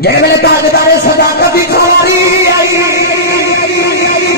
جے میں تاجدار صداقت دی سواری آئی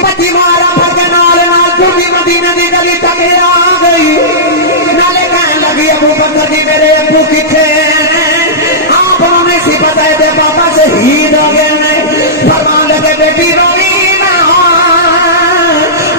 پتی مارا بھگ نال نال جڑی مدینہ دی گلی تک آ گئی نالے کہنے لگی ابو بکر جی میرے ابو کتنے آپ انہوں نے سی پتہ ہے دے پاپا شہید ہو گئے ہیں فرمان لگے بیٹی روئی نہ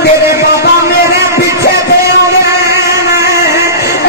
تیرے پاپا میرے پیچھے پہ ہو گئے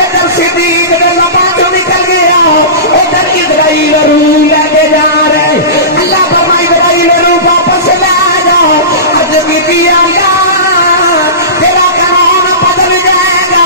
ادھر صدیق دے لباں چوں نکل گیا ادھر اسرائیل روح لے کے جا رہے اللہ فرمائے اسرائیل روح واپس لے جاؤ اج بھی دیا تیرا قانون بدل جائے گا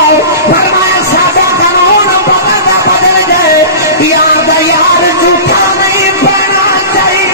فرمایا سادہ قانون بدل جائے یاد یار جھوٹا نہیں پڑنا چاہیے.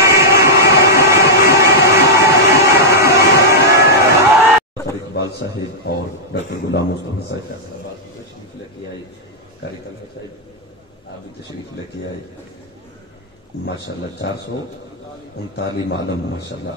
اقبال صاحب اور ڈاکٹر غلام مصطفیٰ صاحب تشریف لے کے آئے قاری طلحہ صاحب آپ بھی تشریف لے کے آئے ماشاءاللہ 439 عالم ماشاءاللہ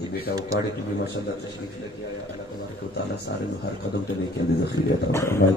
یہ بیٹا اکاڑے کی بھی ماشاءاللہ تشریف لے کے آیا اللہ تبارک و تعالیٰ سارے میں ہر قدم پہ لے کے اندے ذخیرے عطا فرمائے.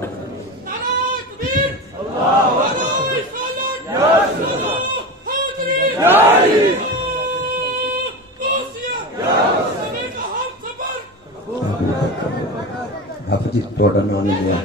حافظ جی توڑا نام نہیں لیا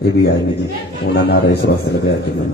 یہ بھی آئے نہیں جی انہوں نے نعرہ اس واسطے لگایا کہ میں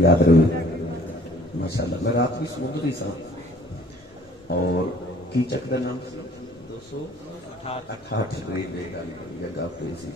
یاد رہے ماشاءاللہ. میں رات بھی سمندری سا اور کی چک دا نام 268 ریلوے گاڑی پہ سی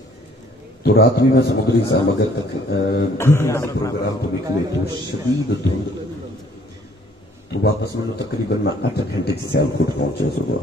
تو رات بھی میں سمندری سا مگر تک پروگرام تو نکلے تو شدید دھند تو واپس میں تقریباً میں 8 گھنٹے سے سیالکوٹ پہنچے صبح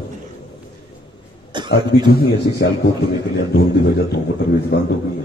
آج بھی جو ہی ایسی سیالکوٹ تو نکلے دھند کی وجہ تو موٹر ویز بند ہو گئی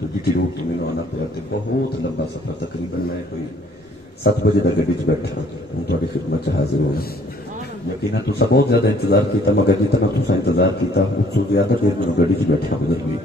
تو جی ٹی روڈ تو میں آنا پیا بہت لمبا سفر تقریباً میں کوئی 7 بجے تک گڈی بیٹھا ہوں تھوڑی خدمت حاضر ہونا یقینا تو سب بہت زیادہ انتظار کیتا مگر جتنا تو انتظار کیتا اس سے زیادہ دیر میں گاڑی چ بیٹھا گزر گئی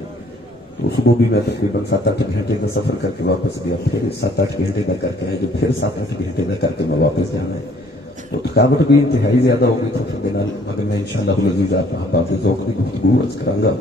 تو صبح بھی میں تقریباً 7-8 گھنٹے کا سفر کر کے واپس گیا پھر 7-8 گھنٹے کا کر کے آئے جو پھر 7-8 گھنٹے کا کر کے میں واپس جانا ہے تو تھکاوٹ بھی انتہائی زیادہ ہو گئی تھی مگر میں انشاءاللہ العزیز آپ باب ذوق کی گفتگو عرض کراں گا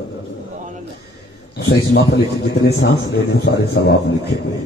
تو اس محفل جتنے سانس لے لیں سارے ثواب لکھے ہوئے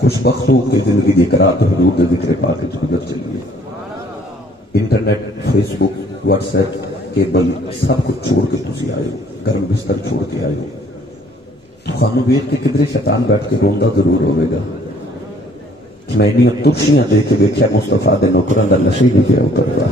خوشبختوں کے زندگی دی قرات حضور دے ذکر پاک وچ گزر چلیے انٹرنیٹ فیس بک واٹس ایپ کیبل سب کچھ چھوڑ کے تسی آئے ہو گرم بستر چھوڑ کے آئے ہو تو خانو ویکھ کے کدھر شیطان بیٹھ کے روندا ضرور ہوئے گا میں انہی ترشیاں دے کے ویکھیا مصطفیٰ دے نوکراں دا نشے بھی پیا اتر رہا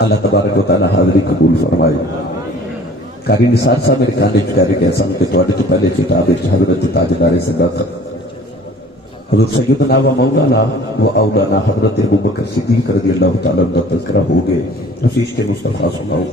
اللہ تبارک و تعالی حاضری قبول فرمائے. قاری نثار صاحب میرے کانے کہہ رہے کہ سن کے تواڈے تو پہلے کتاب حضرت تاجدار صداقت حضور سیدنا و مولانا و اولانا حضرت ابو بکر صدیق رضی اللہ تعالیٰ عنہ تذکرہ ہو گئے اسی عشق مصطفیٰ سناؤ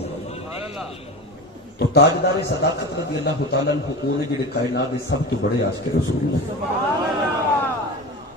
تو تاجدار صداقت رضی اللہ تعالیٰ عنہ اونے جڑے کائنات دے سب تو بڑے عاشق رسول ہیں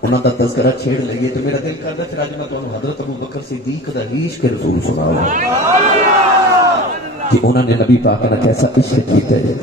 انہاں دا تذکرہ چھیڑ لئیے تو میرا دل کردا پھر اج میں تانوں حضرت ابو بکر صدیق دا عشق رسول سناؤں کہ انہوں نے نبی پاک نے کیسا عشق کیتا ہے.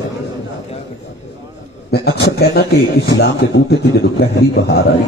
میں اکثر کہنا کہ اسلام کے بوٹے کی جدو پہلی بہار آئی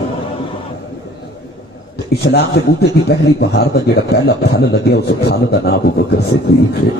اسلام کے بوٹے کی پہلی بہار دا جڑا پہلا پھل لگیا اس پھل دا نام ابو بکر صدیق ہے.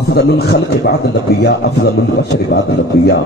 افضل الخلق بعد الانبیاء افضل البشر بعد الانبیاء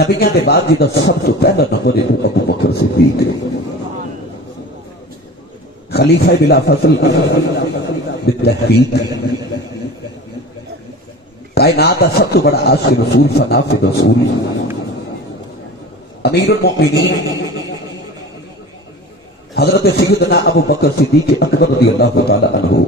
نبیاں دے بعد جدا سب تو پہلا نمبر ہے ابو بکر صدیق ہے. خلیفہ بلا فصل بالتحقیق کائنات سب تو بڑا عاشق رسول فنافذ رسول امیر المؤمنین حضرت سیدنا ابو بکر صدیق اکبر رضی اللہ تعالی عنہ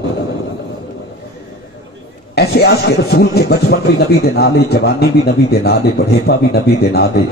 ایسے عاشق رسول کے بچپن بھی نبی دے نالے جوانی بھی نبی دے نالے بڑھیپا بھی نبی دے نالے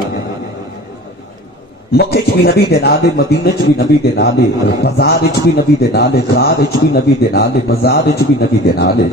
مکہ چ بھی نبی دے نالے مدینہ چ بھی نبی دے نالے بازار چ بھی نبی دے نالے غار چ بھی نبی دے نالے مزار چ بھی نبی دے نالے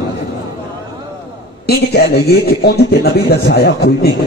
ان کہہ لئیے کہ انج تے نبی دا سایہ کوئی نہیں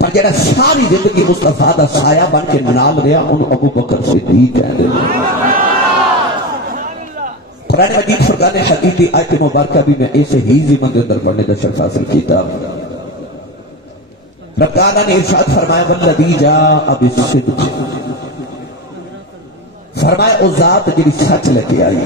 پر جڑا ساری زندگی مصطفیٰ دا سایہ بن کے نال رہا ان ابو بکر صدیق کہہ دے. قرآن مجید فرقان حدید کی آیت مبارکہ بھی میں ایسے ہی زمن دے اندر پڑھنے دا شرف حاصل کیتا. رب تعالیٰ نے ارشاد فرمایا والذی جاء بالصدق فرمایا او ذات جڑی سچ لے کے آئی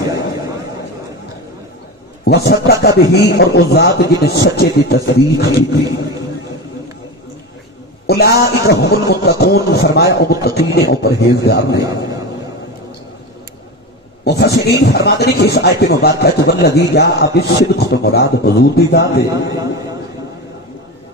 وصدق بہ اور او ذات جن سچے دی تصدیق کی تھی اولئک هم المتقون، فرمایا وہ متقین ہیں، وہ پرہیزگار نے۔ مفسرین فرماتے ہیں کہ اس آیت مبارکہ تو والذی جاء بالصدق تو مراد حضور کی ذات ہے،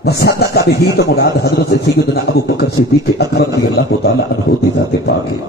وصدق بہ تو مراد حضرت سیدنا ابو بکر صدیق اکبر رضی اللہ تعالی عنہ کی ذات پاک ہے۔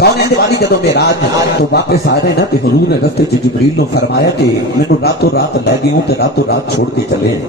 کون ہے والی جدو معراج تو واپس آ رہے نا کہ حضور نے رستے سے جبریل نے فرمایا کہ مینوں راتوں رات لے گئے ہوں تے راتوں رات چھوڑ کے چلے ہیں،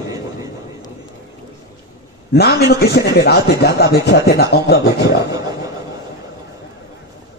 نہ مینوں کسی نے معراج تے جاتا ویکھیا تے نہ آوندا ویکھیا۔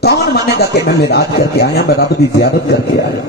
کون مانے گا کہ میں معراج کر کے آیا، میں رب کی زیارت کر کے آیا؟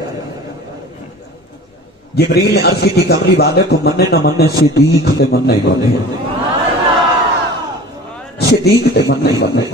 جبریل نے عرض کی کملی والے کو منے نہ منے صدیق تے منے ہی منے، صدیق تے منے ہی منے۔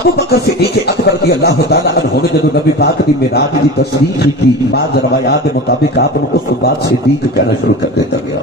ابو بکر صدیق اکبر رضی اللہ تعالی عنہ نے جب نبی پاک دی معراج دی تصدیق کی، بعض روایات کے مطابق آپ نے اس کے بعد صدیق کہنا شروع کر دیتا گیا۔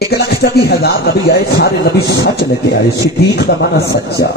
1,24,000 نبی آئے، سارے نبی سچ لے کے آئے۔ صدیق دا معنی سچا،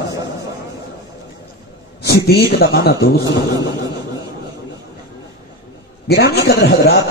صدیق دا معنی دوست۔ گرامی قدر حضرات،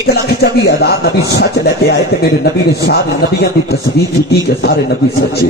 1,24,000 نبی سچ لے کے آئے تھے، میرے نبی نے سارے نبیوں کی تصدیق کی کہ سارے نبی سچے۔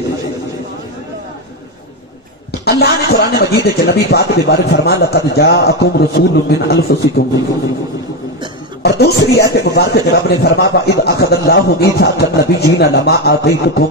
اللہ نے قرآن مجید کے نبی پاک کے بارے فرمایا لقد جاءکم رسول من انفسکم، اور دوسری آیت مبارکہ جب نے فرمایا اذ اخذ اللہ میثاق النبیین لما آتیتکم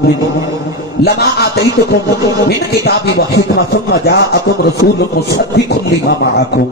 من کتاب و حکمہ ثم جاءکم رسول مصدق لما معکم۔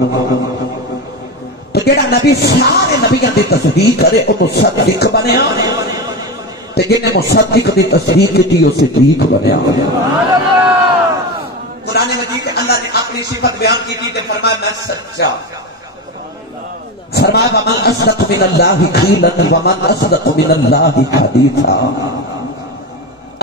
تو جڑا نبی سارے نبیوں کی تصدیق کرے وہ مصدق بنیا، تے جنہیں مصدق کی تصدیق کی وہ صدیق بنیا۔ قرآن مجید کے اللہ نے اپنی صفت بیان کی تھی تے فرمایا میں سچا، فرمایا ومن اصدق من اللہ قیلا ومن اصدق من اللہ حدیثا۔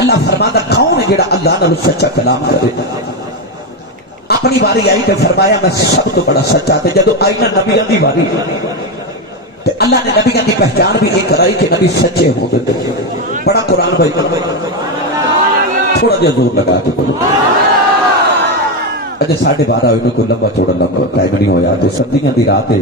اللہ فرماتا کون ہے جڑا اللہ نے سچا کلام کرے؟ اپنی باری آئی تو فرمایا میں سب تو بڑا سچا تھے۔ جدو آئی نا نبیوں کی باری تو اللہ نے نبیوں کی پہچان بھی ایک کرائی کہ نبی سچے ہو گئے۔ بڑا قرآن بھائی تھوڑا جا زور لگا کے بولو۔ اجے 12:30 ہوئے کوئی لمبا چوڑا لمبا ٹائم نہیں ہویا تے سردیاں دی رات ہے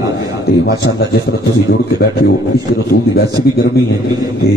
تے ماشاءاللہ جس طرح تسی جڑ کے بیٹھے ہو اس کے رسول دی ویسے بھی گرمی ہے تے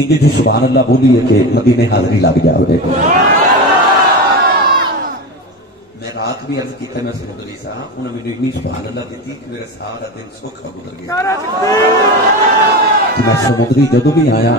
انج جو سبحان اللہ بولی ہے کہ مدینے حاضری لگ جاوے۔ میں رات بھی عرض کیتا میں سمندری صاحب انہوں نے مجھے اتنی سبحان اللہ دیتی کہ میرا سارا دن سوکھا گزر گیا۔ میں سمندری جدو بھی آیا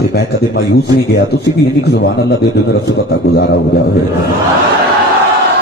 تے میں کدے مایوس نہیں گیا، تسی بھی اتنی سبحان اللہ دے دو میرا سکتا گزارا ہو جاوے۔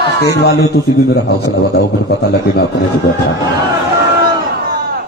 اسٹیج والے ہو تسی بھی میرا حوصلہ بتاؤ، مجھے پتہ لگے میں اپنے سے بیٹھا۔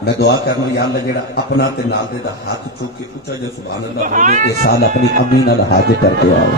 میں دعا کروں یا اللہ جڑا اپنا تے نال دے دا ہاتھ چوک کے اونچا جو سبحان اللہ بولے اے سال اپنی امی نال حج کر کے آؤ۔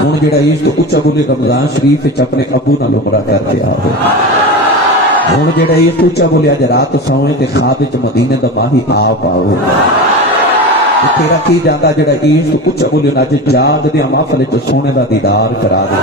ہن جڑا اس تو اونچا بولے رمضان شریف وچ اپنے ابو نال عمرہ کر کے آؤ۔ ہن جڑا اس تو اونچا بولے اج رات سوئے تے خواب وچ مدینے دا ماہی آپ آؤ۔ تیرا کی جاندا جڑا اس تو اونچا بولے اج جاگ دے محفل وچ سونے دا دیدار کرا دے۔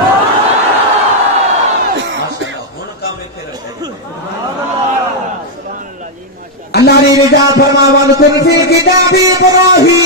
اللہ نے رضا فرما وَذْكُرْ فِي الْكِتَابِ إِبْرَاهِيمَ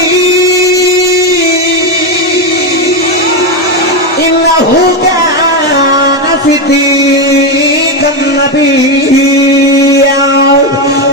إِنَّهُ كَانَ صِدِّيقًا نَبِيًّا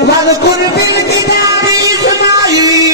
وَاذْكُرْ فِي الْكِتَابِ إِسْمَاعِيلَ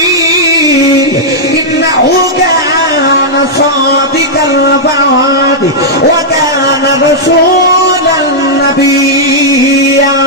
إِنَّهُ كَانَ صَادِقَ الْوَعْدِ وَكَانَ رَسُولًا نَبِيًّا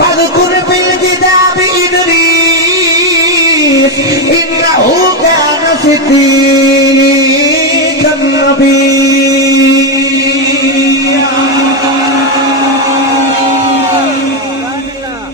وَاذْكُرْ فِي الْكِتَابِ إِدْرِيسَ إِنَّهُ كَانَ صِدِّيقًا نَبِيًّا۔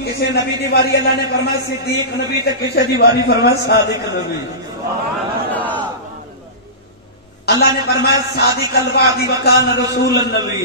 کسے نبی دی واری اللہ نے فرمایا صدیق نبی تے کسے دی واری فرمایا صادق نبی۔ اللہ نے فرمایا صادق الوعد وکان رسول النبی۔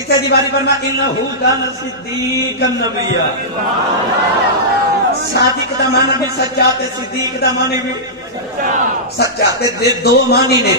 اسے دیواری فرمایا انہو کان صدیق النبی۔ صادق دا معنی بھی سچا تے صدیق دا معنی بھی سچا تے دو معنی نے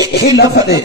ایک ہی لفظ ہے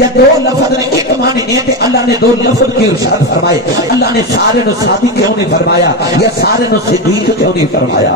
یا دو لفظ نے ایک معنی نہیں تے اللہ نے دو لفظ کی ارشاد فرمائے۔ اللہ نے سارے نو صادق کیوں نہیں فرمایا یا سارے نو صدیق کیوں نہیں فرمایا؟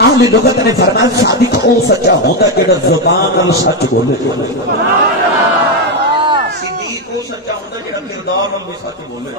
اہل لغت نے فرمایا صادق او سچا ہوتا جڑا زبان نال سچ بولے، صدیق او سچا ہوتا جڑا کردار نال بھی سچ بولے۔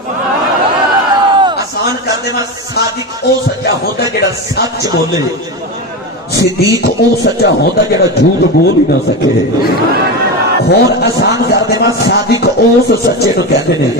آسان کر دے میں صادق او سچا ہوتا جڑا سچ بولے صدیق او سچا ہوتا جڑا جھوٹ بول ہی نہ سکے اور آسان کر دے صادق اس سچے نو کہتے ہیں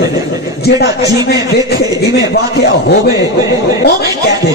جیڑا جیویں ویکھے جیویں واقعہ ہوے اوویں کہہ دے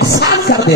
آسان کر دے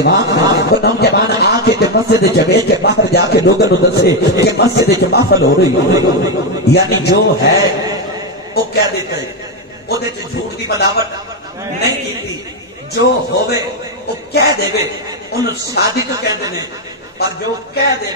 نوجوان آ کے تے مسجد وچ بیٹھ کے باہر جا کے لوگوں نو دسے کہ مسجد وچ محفل ہو رہی یعنی جو ہے وہ کہہ دیتا ہے او دے وچ جھوٹ دی ملاوٹ نہیں کیتی جو ہوے وہ کہہ دے انہوں صادق کہندے نے پر جو کہہ دے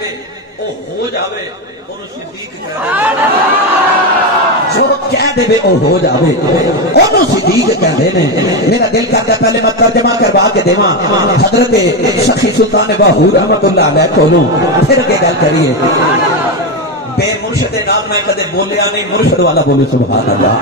وہ ہو جاوے انہوں صدیق کہہ دے جو کہہ دے وہ ہو جاوے انہوں صدیق کہہ دے میرا دل کرتا پہلے میں ترجمہ کروا کے دیواں حضرت سخی سلطان باہور رحمت اللہ علیہ کولوں پھر کے گل کریے بے مرشد نام میں کدے بولیا نہیں مرشد والا بولے سبحان اللہ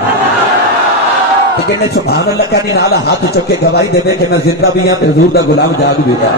لیکن سبحان اللہ کا نہیں نالا ہاتھ چک کے گواہی دے کہ میں زندہ بھی ہوں حضور دا غلام جاگ بھی تھا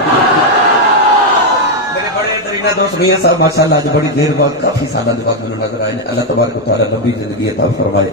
میرے بڑے درینہ دوست میاں صاحب ماشاءاللہ آج بڑی دیر بعد کافی سالہ دے بعد میں نظر آئے اللہ تبارک و تعالی لمبی زندگی عطا فرمائے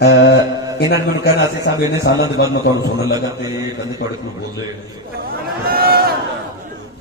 انہاں نے مینوں کہنا سی صاحب انہیں سالوں دے بعد میں تانوں سنن لگا تے بندے تھوڑے کو بولے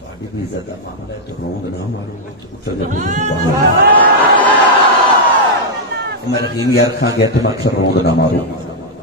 تہاڈی بھی عزت دا معاملہ ہے تو روند نہ مارو اچھا جب سبحان اللہ میں رحیم یار کھا گیا تے میں اکثر روند نہ ماروں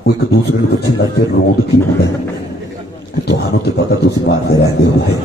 وہ ایک دوسرے کو پوچھنے لگ کے روند کی ہوتا ہے توہانوں تے پتہ تسی مارتے رہتے ہو ہے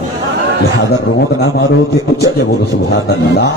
لہذا روند نہ مارو تے اچھا جب بولو سبحان اللہ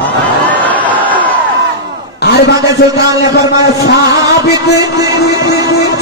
عربان سلطان نے فرمایا ثابت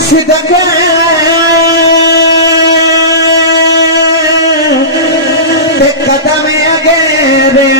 صدق تے قدم اگیرے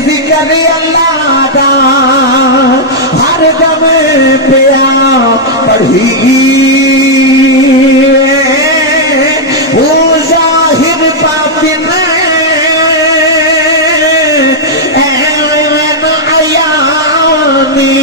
ذکر اللہ دا ہر دم پیا پڑھی وہ ظاہر باطن اے عیانی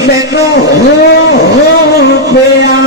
مینوں پیا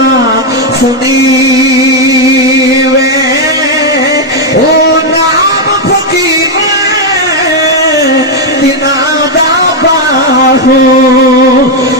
سنی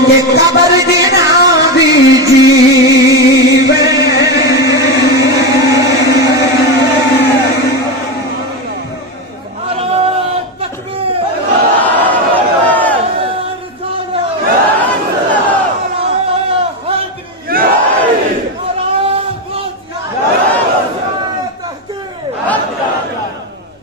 کہ قبر دینا بھی جیوے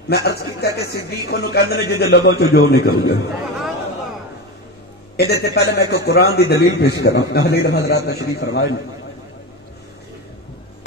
میں عرض کیتا کہ صدیق انہوں کہندے نے جدے لبوں چو جو نکل گیا ادھر تے پہلے میں کو قرآن دی دلیل پیش کر رہا ہوں حضرت حضرات تشریف فرمائے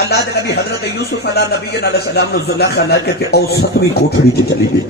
اللہ دے نبی حضرت یوسف علیہ نبی علیہ السلام نے زلیخا نہ کہ او ستویں کوٹھڑی چ چلی گئی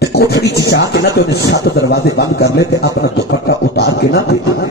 تے کوٹھڑی چ چا کے نہ تے انہیں 7 دروازے بند کر لے تے اپنا دوپٹہ اتار کے نہ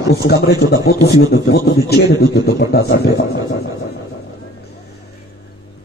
اس کمرے چ دا بت سی او بت دے چہرے تے دوپٹہ سٹے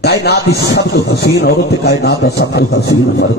کائنات دی سب تو حسین عورت تے کائنات دا سب تو حسین مرد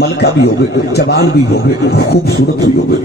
ملکہ بھی ہوگئے جوان بھی ہوگئے خوبصورت بھی ہوگئے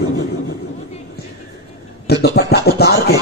تو دوپٹہ اتار کے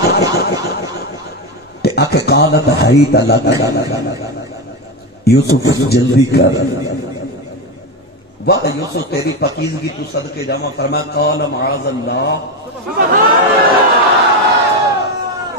تے آکے قالت حیت اللہ یوسف جلدی کر واہ یوسف تیری پاکیزگی تو صدقے جامع فرمایا قال معاذ اللہ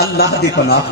اللہ دی پناہ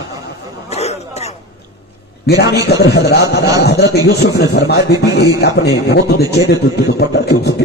گرامی قدر حضرات حضرت یوسف نے فرمایا بی بی ایک اپنے بت دے چہرے تو دوپٹہ کیوں سکے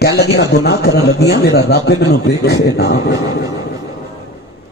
کیا لگی میں گناہ کرنے لگیاں میرا رب مینوں ویکھے نہ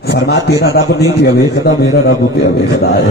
فرمایا تیرا رب نہیں پیا ویکھدا میرا رب پیا ویکھدا ہے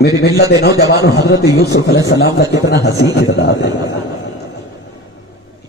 میری ملت دے نوجوانوں حضرت یوسف علیہ السلام کا کتنا حسین کردار ہے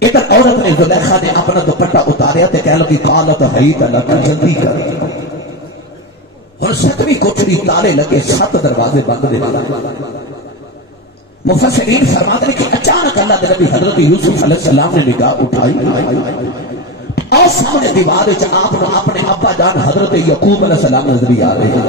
ادھر عورت نے زلیخا نے اپنا دوپٹہ اتاریا تے کہہ لگی قالت حیت اللہ جلدی کر اور 7ویں کوٹھڑی تالے لگے 7 دروازے بند دے مفسرین فرماتے ہیں کہ اچانک اللہ دے نبی حضرت یوسف علیہ السلام نے نگاہ اٹھائی اور سامنے دیوار وچ آپ نے اپنے ابا جان حضرت یعقوب علیہ السلام نظر آ رہے ہیں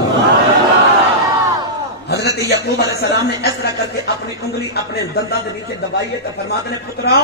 حضرت یعقوب علیہ السلام نے اس طرح کر کے اپنی انگلی اپنے دنداں دے نیچے دبائی ہے تو فرماتے ہیں پترا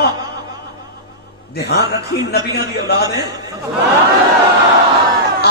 دھیان رکھی نبیاں دی اولاد ہیں،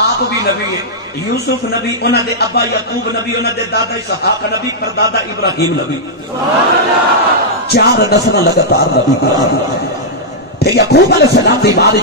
آپ بھی نبی ہیں. یوسف نبی، انہاں دے ابا یعقوب نبی، انہاں دے دادا اسحاق نبی، پردادا ابراہیم نبی. 4 نسل لگاتار نبی پھر یعقوب علیہ السلام دی بات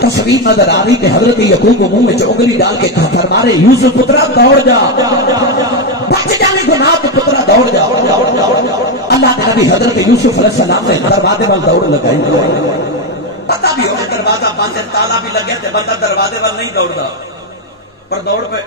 تصویر نظر آ رہی کہ حضرت یعقوب منہ میں انگلی ڈال کے فرمارے یوسف پترا دوڑ جا، بچ جانے گناہ تو پترا دوڑ جا. اللہ کے نبی حضرت یوسف علیہ السلام نے دروازے وال دوڑ لگائی. پتہ بھی ہو کہ دروازہ بند ہے، تالا بھی لگیا تے بندہ دروازے وال نہیں دوڑدا پر دوڑ پہ.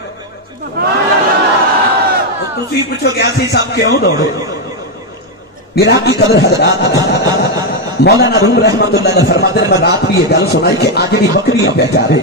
تسی پوچھو کہ ایسی سب کیوں دوڑے؟ میرا کی قدر حضرات مولانا روم رحمت اللہ نے فرماتے ہیں، میں رات بھی یہ گل سنائی کہ آجڑی بکریاں بیچارے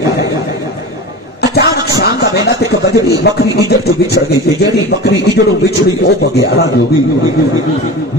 اچانک شام کا ویلا تے بجڑی بکری اجڑ تو بچھڑ گئی تھی. جیڑی بکری اجڑوں بچھڑی او بگیارا جو بھی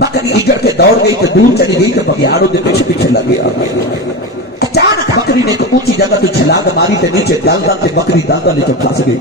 بکری اجڑ کے دوڑ گئی تو دور چلی گئی تو بگیاروں دے پیچھے پیچھے لگے آ گئی. اچانک بکری نے ایک اونچی جگہ تو چھلاگ ماری تے نیچے دل دل تے بکری دل دل نیچے پھنس گئی.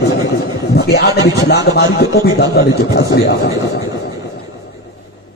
بگیار نے بھی چھلاگ ماری تے وہ بھی دل دل نیچے پھنس گیا.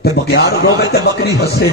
تے بگیار روے تے بکری ہسے.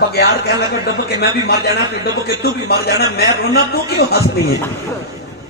بگیار کہنے لگا ڈب کے میں بھی مر جانا، ڈب کے تو بھی مر جانا، میں رونا تو کیوں ہنسنی ہے؟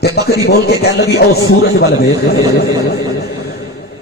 تے بکری بول کے کہنے لگی او سورج والے ویکھ.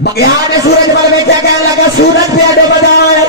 بگیار نے سورج والے ویکھیا، کہنے لگا سورج پہ ڈب جائے،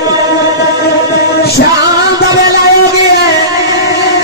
شام دا ویلا ہو گیا ہے،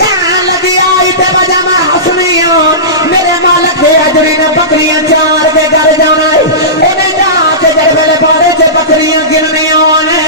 کہنے لگی آئی تے وجہ میں ہنسنی ہوں، میرے مالک دے اجری نے بکریاں چار کے گھر جانا ہے، انہیں جا کے جڑ ویلے بارے چ بکریاں گننی ہونے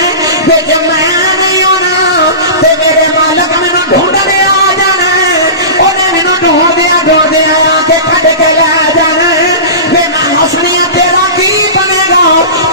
بچ میں نہیں ہونا تے میرے مالک مینوں ڈھونڈنے آ جانا ہے، انہیں مینوں ڈھونڈدیا آ کے کھڈ کے لے جانا ہے. میں ہنسنی تیرا کی بنے گا،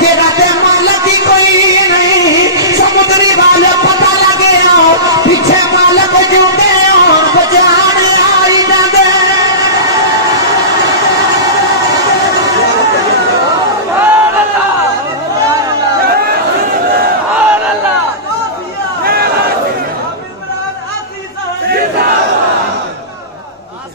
تیرا تے مالک ہی کوئی نہیں. سمندری والے پتہ لگیا پیچھے مالک جو گیا بچانے آئی جاندے.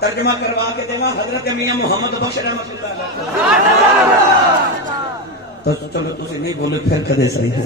ترجمہ کروا کے دیوا حضرت میاں محمد بخش رحمت اللہ تو چلو تسی نہیں بولے پھر کدے صحیح ہے.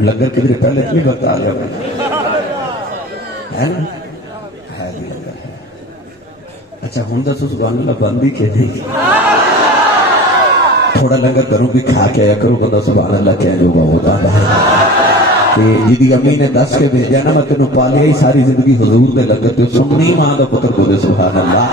لنگر کدھر پہلے اتنی وقت آ گیا ہے نا؟ ہے بھی لنگر ہے. اچھا ہوں دسو سبحان اللہ بند ہی کہ نہیں؟ تھوڑا لنگر کروں بھی کھا کے آیا کرو بندہ سبحان اللہ کہہ جو گا ہوتا ہے. جی امی نے دس کے بھیجا نا میں تینوں پالیا ہی ساری زندگی حضور دے لنگر تے سننی ماں دا پتر بولے سبحان اللہ.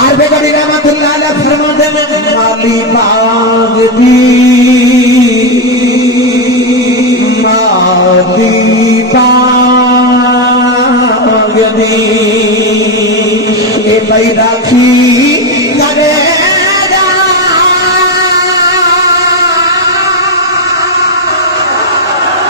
عارف کبھی رحمت اللہ علیہ فرماتے ہیں مالی باغ دی مالی باغ دی اے بھائی راکھی کرے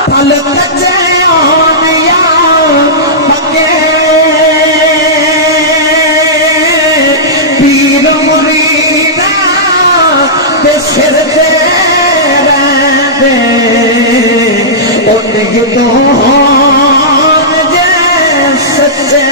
پھل کچے آنیا پکے پیر مریدہ دے سر دے رہنے انہیں دون جے سچے.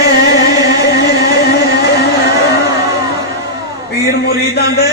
پیر مریدان دے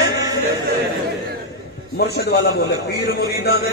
مرشد والا بولے پیر مریدان دے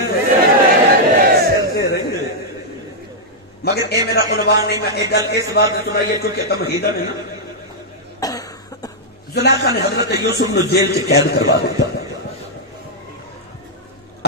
سر دے رہنے. مگر اے میرا عنوان نہیں، میں ایک گل اس بات سنائیے کیونکہ تمہیدہ نے نا زلیخا نے حضرت یوسف نے جیل سے قید کروا دیتا.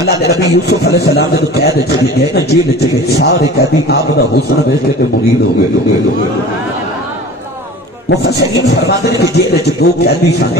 اللہ کے نبی یوسف علیہ السلام نے تو قید چلی گئے نا جیل چلے سارے قیدی آپ دا حسن دیکھ کے مرید ہو گئے. مفسرین فرماتے ہیں کہ جیل وچ 2 قیدی سن.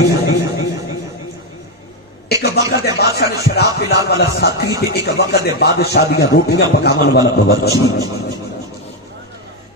ایک وقت دے بادشاہ نے شراب پلان والا ساتھی تے ایک وقت دے بادشاہ دیاں روٹیاں پکاون والا باورچی.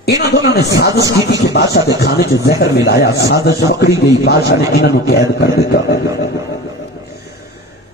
انہوں دونوں نے سازش کی تھی کہ بادشاہ دے کھانے جو زہر ملایا، سازش پکڑی گئی، بادشاہ نے انہوں نے قید کر دیتا.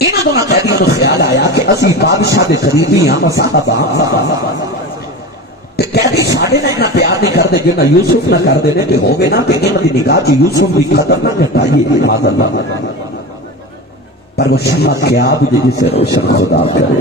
انہوں دونوں قیدیوں کو خیال آیا کہ اسی بادشاہ دے قریبی ہاں صاحب قیدی ساڑھے نہ اتنا پیار نہیں کر دے جنہا یوسف نہ کر دے کہ ہوگے نا کہ انہوں دی نگاہ چی یوسف بھی خطر نہ گھٹائیے ماذا اللہ. پر وہ شمع قیاب جسے روشن خدا کرے.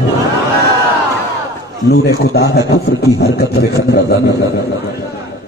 نور خدا ہے کفر کی حرکت پہ خطرہ نہ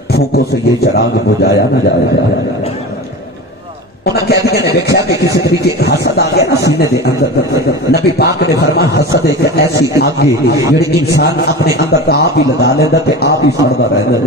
پھونکوں سے یہ چراغ بجھایا نہ جایا. انہیں قیدیاں نے دیکھا کہ کسی طریقے حسد آ گیا نا سینے دے اندر. نبی پاک نے فرمایا حسد ایک ایسی آگ ہے جڑی انسان اپنے اندر آپ ہی لگا لینا تے آپ ہی سڑتا رہتا.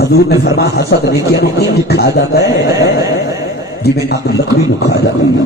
حضور نے فرمایا حسد نیکیاں نو انج کھا جاتا ہے جی میں اگ لکڑی نو کھا جاتی ہے.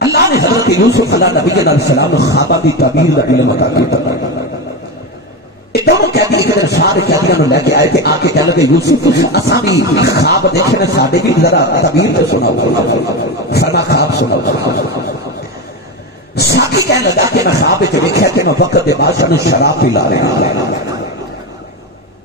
اللہ نے حضرت یوسف علیہ نبی علیہ السلام خوابہ دی تعبیر دا علم عطا کیتا. یہ دونوں قیدی ایک دن سارے قیدیاں نو لے کے آئے تھے. آ کے کہنے لگے یوسف اساں بھی خواب دیکھے نے ساڈے بھی ذرا تعبیر تے سناؤ. فرمایا خواب سناؤ. ساقی کہنے لگا کہ میں خواب وچ ویکھیا کہ میں وقت دے بادشاہ نو شراب پلا رہا.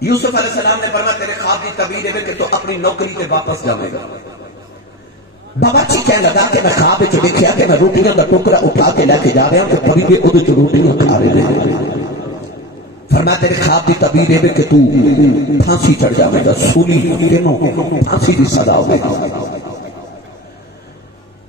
یوسف علیہ السلام نے فرمایا تیرے خواب کی تعبیر ہے کہ تو اپنی نوکری تے واپس جاوے گا. بابا جی کہنے لگا کہ میں خواب وچ ویکھیا کہ میں روٹیاں دا ٹکڑا اٹھا کے لے کے جا رہا ہوں کہ پرندے اودے چ روٹیاں کھا رہے ہیں. فرمایا تیرے خواب دی تعبیر ہے کہ تو پھانسی چڑھ جاوے گا. سولی تینوں پھانسی دی سزا ہوے گی.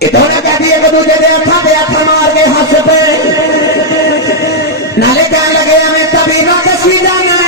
ادھر کہتی ہے کہ دوجے دے ہتھاں تے ہتھ مار کے ہنس پے نالے کہنے لگے ہمیں تعبیراں دسی جانا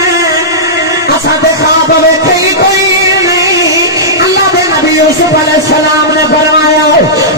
اساں تے خواب ویکھے ہی کوئی نہیں. اللہ دے نبی یوسف علیہ السلام نے فرمایا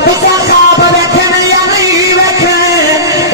تساں خواب ویکھے نہیں یا نہیں ویکھے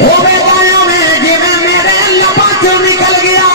ہوے گا میں جویں میرے لباں چوں نکل گیا.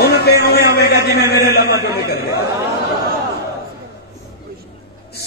ان تے ہوے گا جویں میرے لباں چوں نکل گیا.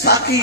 ساقی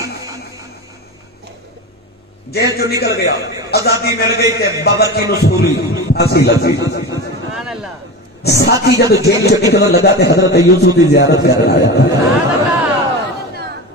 جیل چوں نکل گیا, آزادی مل گئی تے باورچی نو سولی پھانسی لگ گئی. ساقی جب جیل چوں نکلنے لگا تے حضرت یوسف کی زیارت کرنے آیا.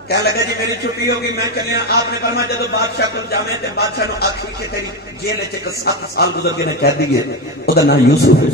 کہنے لگا جی میری چھٹی ہوگی میں چلیا. آپ نے فرمایا جب بادشاہ کو جاویں تے بادشاہ نو آکھی کہ تیری جیل وچ 7 سال گزر گئے نے قیدی ہے او دا نام یوسف ہے,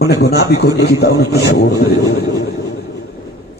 انہیں گناہ بھی کوئی نہیں کیتا, انہیں چھوڑ دے.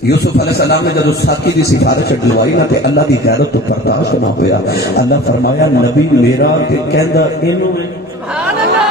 یوسف علیہ السلام نے جب ساقی دی سفارش ڈلوائی نہ تے اللہ دی غیرت تو برداشت نہ ہویا. اللہ فرمایا نبی میرا تے کہندا اینو سبحان اللہ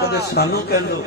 کدے سانو کہندو.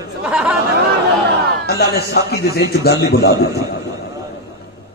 اللہ نے ساقی دے ذہن چ گل ہی بلا دیتی.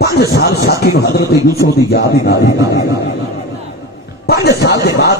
5 سال ساقی نو حضرت یوسف دی یاد ہی نہ آئی. 5 سال کے بعد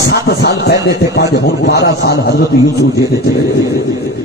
7 سال پہلے تے 5 ہن 12 سال حضرت یوسف جیل چلے گئے.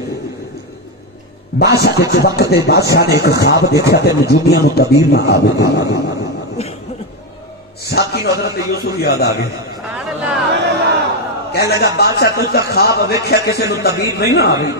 بادشاہ کے وقت بادشاہ نے ایک خواب دیکھا تے نجومیاں نو تعبیر نہ آوے. ساقی نو حضرت یوسف یاد آ گیا. کہنے لگا بادشاہ تو تا خواب ویکھیا کسے نو تعبیر نہیں نہ آوے.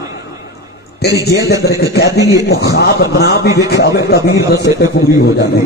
تیری جیل دے اندر ایک قیدی ہے او خواب نہ بھی ویکھیا ہوے تعبیر دسے تے پوری ہو جاندی.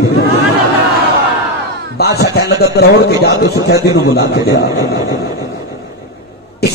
بادشاہ کہنے لگا کروڑ کے جا کے اس قیدی نو بلا کے لیا.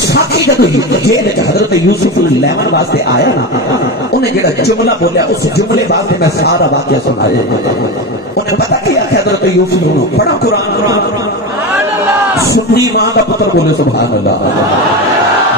ساقی جب جیل وچ حضرت یوسف نو لیون واسطے آیا نا, انہیں جڑا جملہ بولیا اس جملے واسطے میں سارا واقعہ سنایا. انہیں پتہ کیا کہ حضرت یوسف نو پڑھا قرآن سنی ماں کا پتر بولے سبحان اللہ.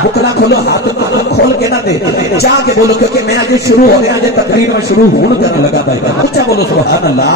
بکنا کھولو ہاتھ کھول کے نہ دے جا کے بولو کیونکہ میں آج شروع ہو رہا ہے تقریر میں شروع ہونے کرنے لگا تھا. اچھا بولو سبحان اللہ.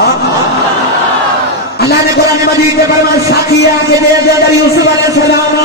اللہ نے قرآن مجید میں فرمایا ساقی آگے دے دے یوسف علیہ السلام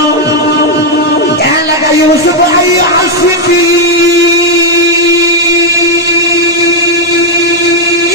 کہنے لگا یوسف ای عصفی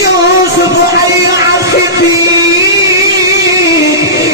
یوسف ای عصفی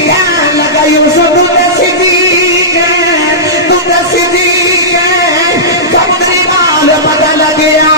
کہنے لگا یوسف تو صدیق ہے تو صدیق ہے. جب میری بال پتہ لگیا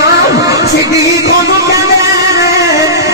صدیقوں کو کہنے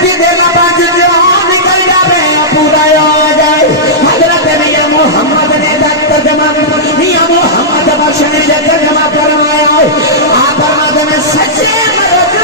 جدے لباج جو نکل جاوے پورا آ جائے. حضرت میاں محمد نے ترجمہ میاں محمد بخش نے ترجمہ فرمایا آپ فرماتے ہیں سچے مرد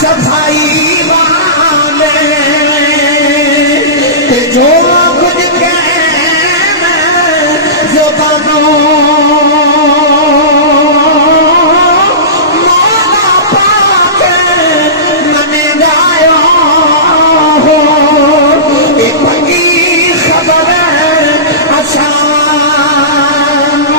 صفائی والے جو کچھ کہنا زبانوں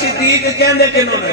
صدیق کہندے کنوں نے.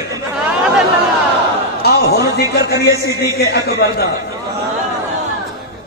آؤ ہن ذکر کریے صدیق اکبر دا.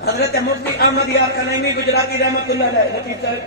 حضرت مفتی احمد یار کنیمی گجراتی رحمت اللہ علیہ لطیف صاحب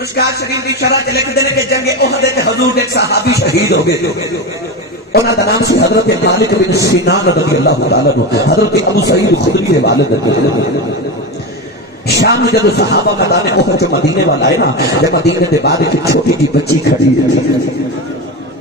مشکات شریف کی شرح چ لکھتے ہیں کہ جنگ احد وچ حضور ایک صحابی شہید ہو گئے. انہاں دا نام سی حضرت مالک بن سنان رضی اللہ تعالی عنہ. حضرت ابو سعید خدری دے والد شام میں جب صحابہ میدان احد جو مدینے والا ہے نا، جب مدینے کے بعد ایک چھوٹی جی بچی کھڑی ہے،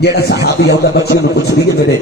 جیڑا صحابی آؤں بچی انہوں پوچھ رہی ہے میرے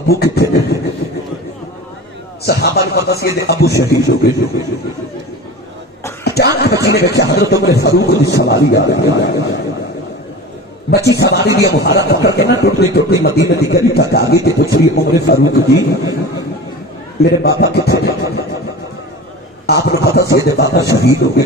ابو کتنے نے؟ صحابہ نے پتہ سی ہے ابو شہید ہو گئے۔ اچانک بچی نے دیکھا حضرت عمر فاروق کی سواری آ رہی ہے، بچی سواری دیا مہارت پکڑ کے نا ٹوٹلی ٹوٹلی مدینے کی گلی تک آ گئی تو پوچھ رہی عمر فاروق جی میرے بابا کتنے؟ آپ نے پتہ سی ہے بابا شہید ہو گئے۔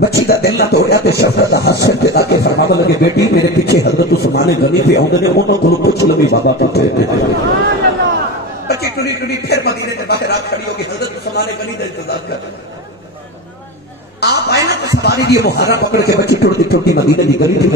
بچی دا دل نہ توڑیا تے شفقت دا ہاتھ سے لا کے فرمانے لگے بیٹی میرے پیچھے حضرت عثمان غنی پہ آؤندے نے انہاں کولوں پوچھ لوی بابا کتنے؟ بچی ٹری ٹری پھر مدینے کے باہر آ کھڑی ہوگی، حضرت عثمان غنی کا انتظار کر رہے آپ آئے نا تو سواری دی مہارا پکڑ کے بچی ٹوٹتی ٹوٹتی مدینے کی گلی تھی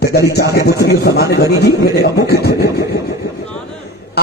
تے گلی چاہ کے پوچھ رہی عثمان غنی جی میرے ابو کتنے؟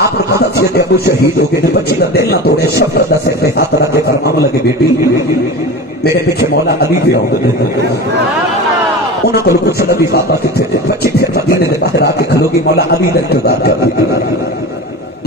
آپ نے پتہ سی کہ ابو شہید ہو گئے۔ بچی کا دل نہ توڑے، شفقت دا سر پہ ہاتھ رکھ کے فرمانے لگے بیٹی میرے پیچھے مولا علی پہ آؤندے انہوں کو پوچھ لگی بابا کتنے؟ بچی پھر مدینے کے باہر آ کے کھلوگی مولا علی کا انتظار کر رہی۔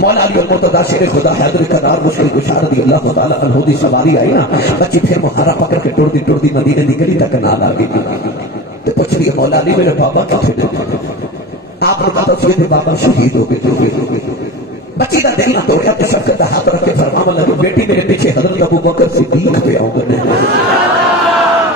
مولا علی المرتضیٰ شیر خدا حیدر کرار مشکل گشار رضی اللہ تعالیٰ عنہ دی سواری آئی نا، بچی پھر مہارا پکڑ کے ٹوڑتی ٹوڑتی مدینے کی گلی تک نال آ گئی تو پوچھ رہی ہے مولا علی میرے بابا کتنے؟ آپ نے پتہ سی کہ بابا شہید ہو گئے۔ بچی کا دل نہ توڑیا تو شفقت دا ہاتھ رکھ کے فرمانے لگے بیٹی میرے پیچھے حضرت ابو بکر صدیق پہ آؤندے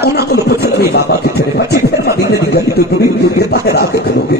انہوں کو پوچھ لگی بابا کتنے؟ بچی پھر مدینے کی گلی تو ٹوڑی ٹوڑی باہر آ کے کھلو گے۔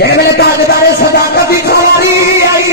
یہ میرے تاجدار صداقت کی سواری آئی،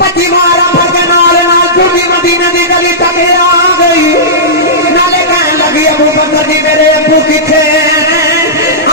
بچی مارا پھر نال نال ٹوٹی مدینے کی گلی تک آ گئی، نالے کہنے لگی ابو بکر جی میرے ابو کتنے؟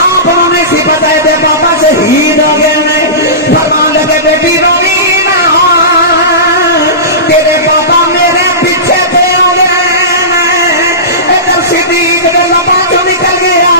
آپ انہوں نے سی پتہ ہے بابا شہید ہو گئے ہیں۔ فرمان لگے بیٹی روئی نہ تیرے بابا میرے پیچھے پہ ہو گئے، ادھر صدیق دے لباں چوں نکل گیا،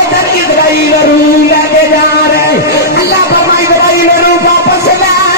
ادھر اسرائیل روح لے کے جا رہے، اللہ فرمائے اسرائیل روح واپس لے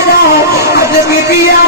جاؤ، اج بھی دیا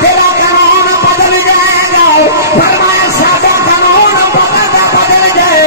تیرا قانون بدل جائے گا، فرمایا سادہ قانون بدل جائے،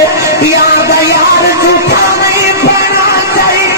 یاد یار جھوٹا نہیں پڑنا چاہیے۔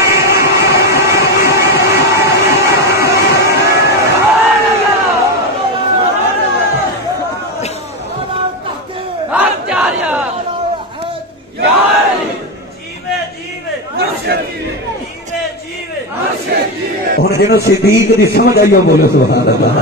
ہوں جنہوں صدیق دی سمجھ آئی ہو بولو سبحان اللہ۔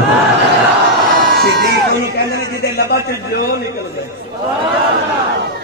صدیق انہوں کہنے نے جدے لبا چ جو نکل جائے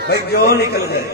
بھائی جو نکل جائے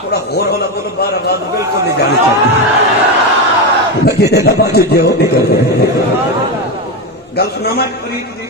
تھوڑا اور ہولا بولو بار آواز بالکل نہیں جانی چاہیے جدے لبا چ جو نکل جائے۔ گل سناما فرید جی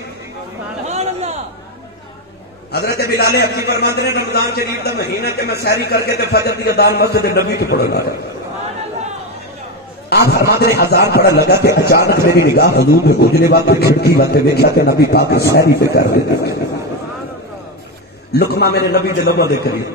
حضرت بلال حبشی فرماتے ہیں رمضان شریف کا مہینہ کہ میں سحری کر کے فجر کی اذان مسجد نبی تو پڑھنا رہا۔ آپ فرماتے ہیں اذان پڑھا لگا کہ اچانک میری نگاہ حضور میں اجلے وقت کھڑکی وقت دیکھا کہ نبی پاک سحری پہ کر دیتے لقمہ میرے نبی دے لبوں دے قریب۔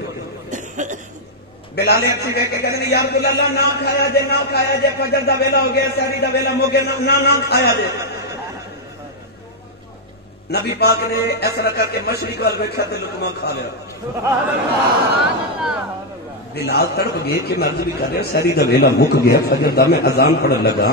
بلال حبشی کہہ کے کہتے ہیں یا رسول اللہ نہ کھایا جے فجر دا ویلا ہو گیا سحری دا ویلا ہو گیا نہ کھایا جے۔ نبی پاک نے ایسا کر کے مشرق وال ویکھا تے لقمہ کھا لیا۔ بلال تڑپ گئے کہ مرض بھی کر رہے سحری دا ویلا مک گیا فجر دا میں اذان پڑھن لگا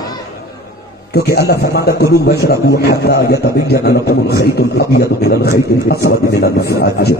کیونکہ اللہ فرماتا کلوا واشربوا حتى يتبين لكم الخيط الابيض من الخيط الاسود من الفجر۔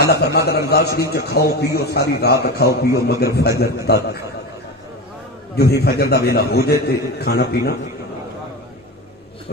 اللہ فرماتا رمضان شریف چ کھاؤ پیو ساری رات کھاؤ پیو مگر فجر تک، جو ہی فجر دا ویلا ہو جائے تے کھانا پینا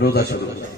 روزہ شروع ہو جائے۔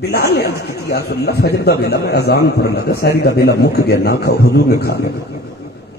بلال نے عرض کی یا رسول اللہ فجر دا ویلا میں اذان پڑھن لگا سحری دا ویلا مک گیا نہ کھاؤ حضور نے کھا لیا۔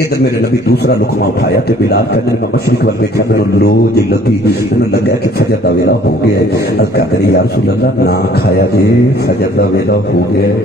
ادھر میرے نبی دوسرا لقمہ اٹھایا تے بلال کہنے میں مشرق وال دیکھا میں لو جی لگی انہوں لگا کہ فجر دا ویلا ہو گیا ہے۔ عرض کہتے ہیں یا رسول اللہ نہ کھایا جے فجر دا ویلا ہو گیا ہے۔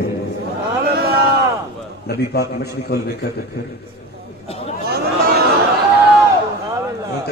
نبی پاک مشرق وال دیکھا کہ پھر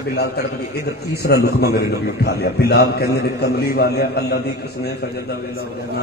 بلال تڑپ گئی ادھر تیسرا لقمہ میرے نبی اٹھا لیا۔ بلال کہنے دے کملی والے اللہ دی قسم فجر دا ویلا ہو جانا۔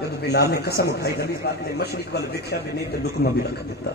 جب بلال نے قسم اٹھائی نبی پاک نے مشرق وال دیکھا بھی نہیں تو لقمہ بھی رکھ دیتا۔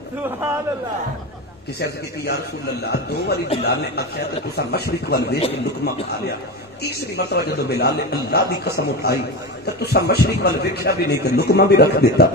کسی عرض کی یا رسول اللہ دو والی بلال نے آخیا تو تسا مشرق وال دیکھ کے لقمہ کھا لیا، تیسری مرتبہ جب بلال نے اللہ دی قسم اٹھائی تو تسا مشرق وال دیکھا بھی نہیں تو لقمہ بھی رکھ دیتا۔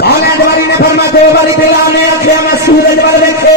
کون ہے دواری نے فرمایا دو باری بلال نے آخیا میں سورج وال دیکھے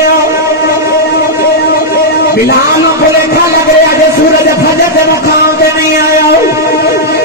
بلال کو لکھا لگ رہا جے سورج فجر سے مقام تے نہیں آیا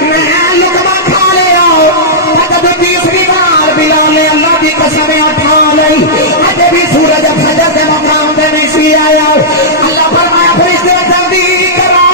میں لقمہ کھا لیا جب تیسری بار بلال نے اللہ کی قسم اٹھا لی اجے بھی سورج فجر سے مقام تے نہیں سی آیا اللہ فرمایا فرشتے جلدی کرو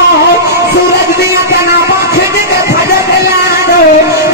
سورج دیا جناباں کھچ کے فجر تے لا دو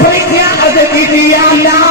فرشتے عرض کی اللہ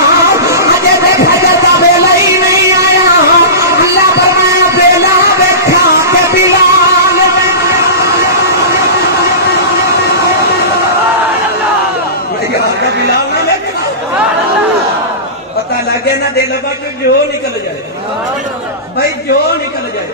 اجے تے فجر دا ویلا ہی نہیں آیا اللہ فرمایا ویلا دیکھا کہ بلال بلال نہ پتہ لگے نا دل بچ جو نکل جائے بھائی جو نکل جائے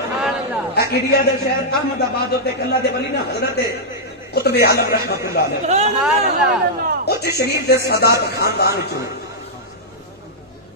انڈیا دے شہر احمد آباد ہوتے کلہ دے ولی نا حضرت قطب عالم رحمت اللہ علیہ اچھ شریف دے سادات خاندان چوئے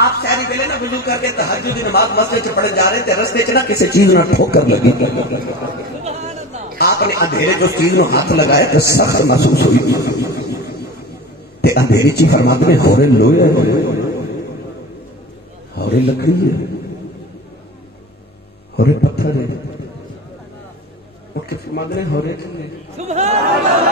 آپ ساری ویلے نا وضو کر کے تہجد کی نماز مسجد سے پڑھنے جا رہے تھے رستے چ نا کسی چیز نہ ٹھوکر لگی آپ نے اندھیرے جو چیز نو ہاتھ لگایا تو سخت محسوس ہوئی تے اندھیری چی فرماتے میں ہورے لویا ہے ہورے لکڑی ہے ہورے پتھر ہے اور کے فرماتے ہیں ہورے چلے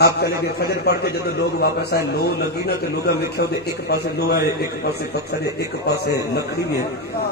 آپ چلے گئے فجر پڑھ کے جب لوگ واپس آئے لو لگی نا کہ لوگاں ویکھیا دے ایک پاسے لو ہے ایک پاسے پتھر ہے ایک پاسے لکڑی ہے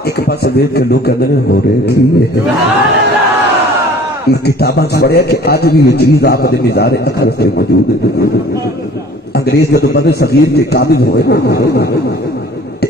ایک پاسے ویکھ کے لوگ کہندے نے ہورے کی ہے کتاباں پڑھیا کہ آج بھی یہ چیز آپ دے مزار اکھر سے موجود ہے انگریز جب بدر صغیر کے قابض ہوئے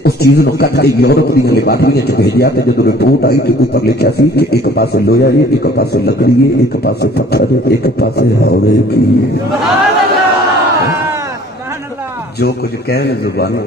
اس چیز نو کٹ کے یورپ دی لیبارٹریاں چ بھیجیا تے جب رپورٹ آئی تو اوپر لکھیا سی کہ ایک پاسے لویا ہے ایک پاسے لکڑی ہے ایک پاسے پتھر ہے ایک پاسے ہورے کی ہے جو کچھ کہنے زبانوں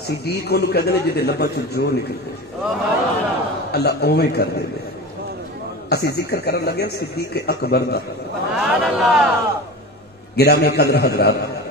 صدیق انہوں کہتے ہیں جدے لبا چو جو نکلتے اللہ اومیں کر دے دے اسی ذکر کرن لگے صدیق اکبر دا گرامی قدر حضرات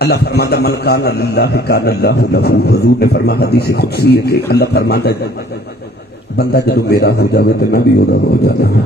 اللہ فرماتا من کان للہ کان اللہ لہو حضور نے فرما حدیث قدسی ہے کہ اللہ فرماتا بندہ جدو میرا ہو جاوے تو میں بھی اودا ہو جانا ہوں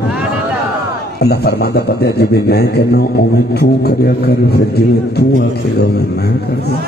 اللہ فرماتا بندہ جب میں کہنا ہوں اومیں تو کریا کر پھر جب تو آکھے گا میں کر دوں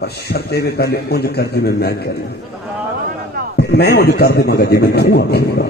پر شرطے میں پہلے انج کر جب میں کرنا پھر میں انج کر دوں گا جب تو آکھے گا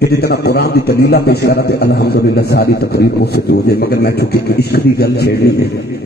کہ جتنا قرآن دی دلیلہ پیش کر رہا تھے الحمدللہ ساری تقریر مجھ سے جو جائے مگر میں چونکہ عشق دی گل چھیڑنی نہیں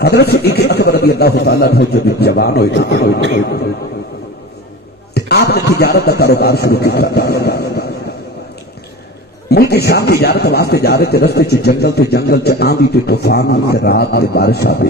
حضرت صدیق اکبر رضی اللہ تعالیٰ عنہ جو جوان ہوئے تھے آپ نے تجارت کا کاروبار شروع کیا ملک شام تجارت واسطے جا رہے تھے رستے چ جنگل چ آندھی تے طوفان تے رات تے بارش آتی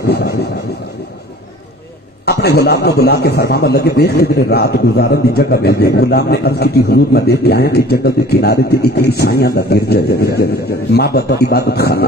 اپنے غلام کو بلا کے فرماما لگے دیکھ کے میرے رات گزارن دی جگہ مل جائے غلام نے عرض کی حضور میں دیکھ کے آیا کہ جنگل کے کنارے تے ایک عیسائیاں دا گرجا معبد عبادت خانہ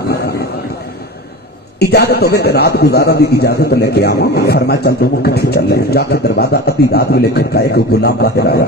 اجازت ہوئے تے رات گزارن دی اجازت لے کے آواں فرمایا چل دونوں کٹھے چل رہے ہیں جا کے دروازہ ادھی رات میں لے کھڑکایا کہ غلام باہر آیا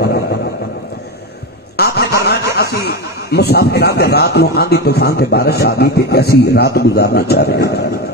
آپ نے فرمایا کہ اسی مسافرات رات نو آندھی طوفان تے بارش آ گئی کہ اسی رات گزارنا چاہ رہے ہیں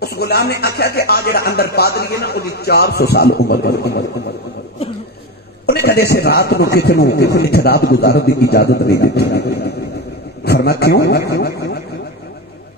اس غلام نے آخیا کہ آج جڑا اندر پادری ہے نا وہ 400 سال عمر انہیں کدے سے رات نو کتنے رات گزارن دی اجازت نہیں دیتی فرمایا کیوں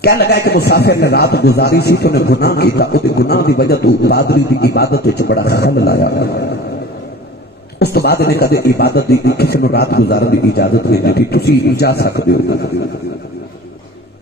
کیا لگا ہے کہ مسافر نے رات گزاری سی تو نے گناہ کیتا او دے گناہ دی وجہ تو پادری دی عبادت وچ بڑا خلل آیا اس تو بعد نے کدے عبادت دی کسی نو رات گزارن دی اجازت نہیں دیتی تسی جا سکتے ہو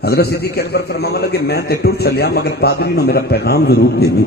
حضرت صدیق اکبر فرمانے لگے میں تے ٹر چلیا مگر پادری نو میرا پیغام ضرور دینی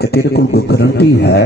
کہ تیرے کو کوئی گارنٹی ہے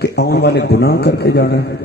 کہ آن والے گناہ کر کے جانا ہے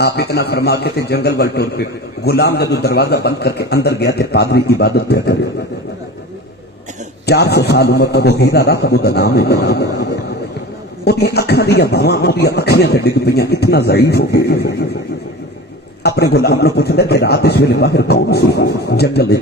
آپ اتنا فرما کے تے جنگل وال ٹر پہ غلام جب دروازہ بند کر کے اندر گیا تے پادری عبادت پہ کرے 400 سال عمر کا وہ ہیرا رات ابو دا نام ہے وہ دی اکھاں دیا بھاواں وہ دی اکھیاں تے ڈگ پیاں اتنا ضعیف ہو گئے اپنے غلام نے پوچھا کہ رات اس ویلے باہر کون سی جنگل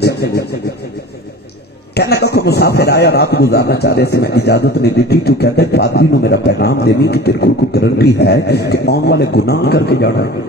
کہنے لگا کہ مسافر آیا رات گزارنا چاہ رہے سے میں اجازت نہیں دیتی تو کہتا ہے پادری نو میرا پیغام دینی کہ تیرے کو گارنٹی ہے کہ آن والے گناہ کر کے جانا ہے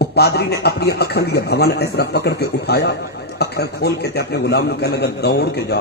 وہ پادری نے اپنی اکھاں دیا بھاواں نے اس طرح پکڑ کے اٹھایا اکھاں کھول کے تے اپنے غلام نو کہنے لگا دوڑ کے جا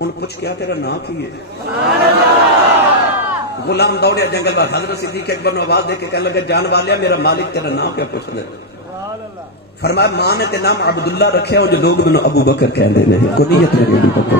ان پوچھ کیا تیرا نام کی ہے غلام دوڑیا جنگل وال حضرت صدیق اکبر نے آواز دے کے کہنے لگا جان والیا میرا مالک تیرا نام کیا پوچھ دے فرمایا ماں نے تے نام عبداللہ رکھیا جو لوگ مینوں ابو بکر کہندے نے کنیت نے ابو بکر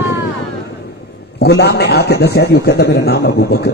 غلام نے آ کے دسیا جی وہ کہتا میرا نام ابو بکر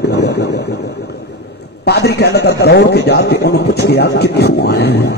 پادری کہنے لگا دوڑ کے جا کے انہوں پوچھ گیا کتوں آئے ہیں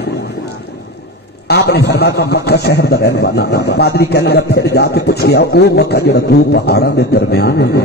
آپ نے فرمایا کہ مکہ شہر دا رہن والا پادری کہنے لگا پھر جا کے پوچھ گیا او مکہ جڑا دو پہاڑاں دے درمیان ہے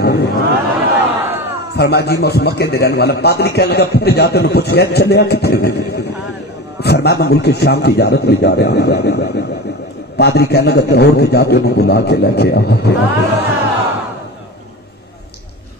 فرمایا جی میں اس مکے دے رہن والا پادری کہنے لگا پھر جا کے انہوں پوچھ گیا چلے کتنے میں فرمایا میں ملک شام کی تجارت میں جا رہا ہوں پادری کہنے لگا دوڑ کے جا کے انہوں بلا کے لے کے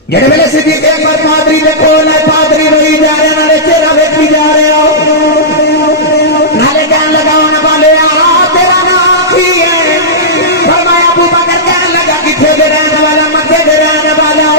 جڑے ویلے صدیق اکبر پادری دے کول ہے پادری روئی جا رہے نالے چہرہ ویکھی جا رہے ہو نالے کہن لگا ان والے تیرا نام کی ہے فرمایا ابو بکر کہن لگا کتھے دے رہنے والا مکے دے رہنے والا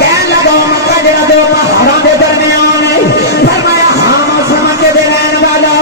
کہن لگا مکہ جڑا دو پہاڑاں دے درمیان ہے فرمایا ہاں میں مکے دے رہنے والا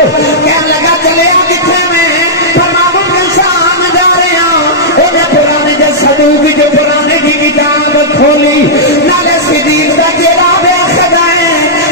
کہن لگا چلے کتھے میں فرمایا ملک شام جا رہے ہیں اونے پرانے جو صدوق جو پرانے کی کتاب کھولی نالے صدیق دا چہرہ دیکھ گئے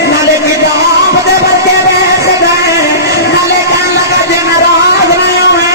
نالے کتاب دے برکے دیکھ گئے نالے کہن لگا جے ناراض نہیں ہوئے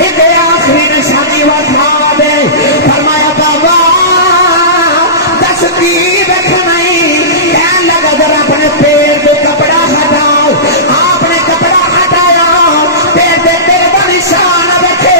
ایک آخری نشانی وفا دے فرمایا بابا دس کی دیکھ نہیں کہن لگا ذرا اپنے پیر دے کپڑا ہٹاؤ آپ نے کپڑا ہٹایا پیر دے تیرے دا نشان دیکھے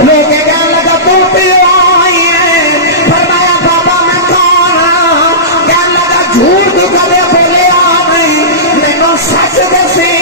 لوگ کہن لگا تو پیو آئی ہے فرمایا بابا میں کون ہوں کہن لگا جھوٹ تو کبھی بولے نہیں مینوں سچ دسی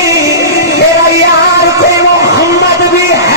تیرا یار کوئی محمد بھی ہے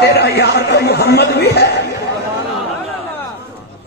تیرا یار کا محمد بھی ہے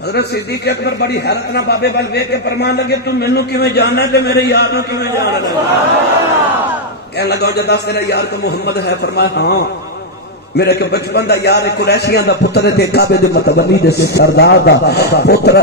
حضرت صدیق اکبر بڑی حیرت نہ بابے بل وے کے فرمان لگے تم مینوں کیویں جاننا ہے تے میرے یار نوں کیویں جاننا کہنے لگا جو دس تیرا یار تو محمد ہے فرمایا ہاں میرے کہ بچپن دا یار قریشیاں دا پتر تے کعبے دے متولی دے سردار دا پتر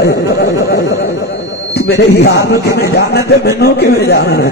میرے یار نوں کیویں جاننا تے مینوں کیویں جاننا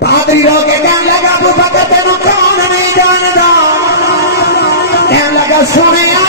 پادری رو کے کہنے لگا ابو بکر تینوں کون نہیں جاندا کہنے لگا سنیا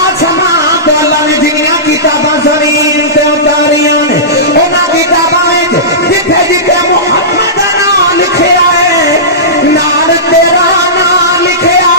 آسمان تو اللہ نے جنیاں کتاباں زمین تے اتاریاں نے انہاں کتاباں وچ جتھے جتھے محمد دا نام لکھیا ہے نال تیرا نام لکھیا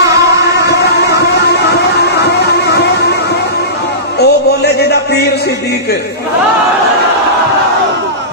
او بولے جدا پیر صدیق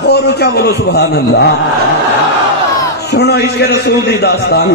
اور اونچا بولو سبحان اللہ سنو عشق رسول دی داستان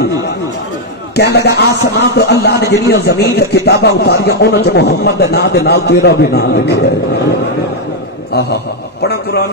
کہنے لگا آسمان تو اللہ نے جنیاں زمین تے کتاباں اتاریاں انہاں چ محمد دے نام دے نال تیرا بھی نام لکھیا ہے پڑھا قرآن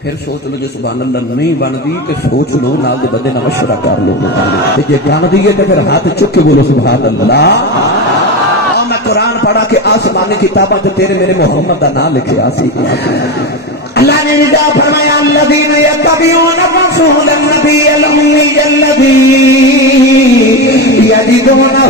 پھر سوچ لو جو سبحان اللہ نہیں بن دی تو سوچ لو نال دے بندے نال مشورہ کر لو تے جے جان دی ہے تے پھر ہاتھ چک کے بولو سبحان اللہ میں قرآن پڑھا کہ آسمانی کتاباں تے تیرے میرے محمد دا نام لکھیا سی اللہ نے ندا فرمایا الذین یتبعون الرسول النبی الأمی الذی یجدونہ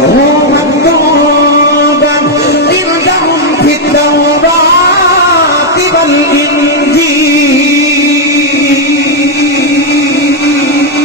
مکتوبا عندهم فی التوراۃ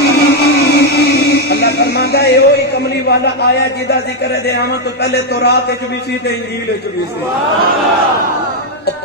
والانجیل اللہ فرماندا ہے وہی کملی والا آیا جدا ذکر دے آمد تو پہلے تورات وچ بھی سی تے انجیل وچ بھی سی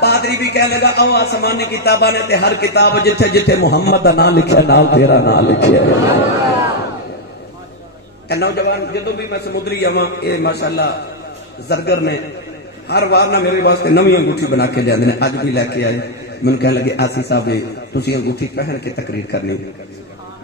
پادری بھی کہنے لگا او آسمانی کتاباں نے تے ہر کتاب جتھے جتھے محمد دا نام لکھیا نال تیرا نام لکھیا اے نوجوان جدوں بھی میں سمندری آواں اے ماشاءاللہ زرگر نے ہر وار نہ میرے واسطے نویں انگوٹھی بنا کے لیاندے نے اج بھی لے کے آئے من کہنے لگے آسی صاحب تسی انگوٹھی پہن کے تقریر کرنی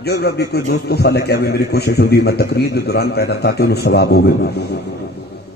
جو بھی کوئی دوست تحفہ لے کے آئے میری کوشش ہوگی میں تقریر کے دوران پہنا تاکہ انہوں ثواب ہوگی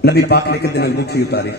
نبی پاک نے کہ دن انگوٹھی اتاری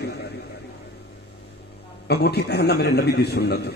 انگوٹھی پہننا میرے نبی دی سنت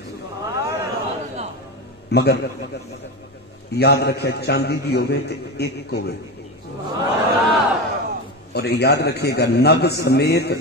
مگر یاد رکھے چاندی دی ہوئے تے ایک ہوئے اور یاد رکھیے گا نگ سمیت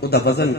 او دا وزن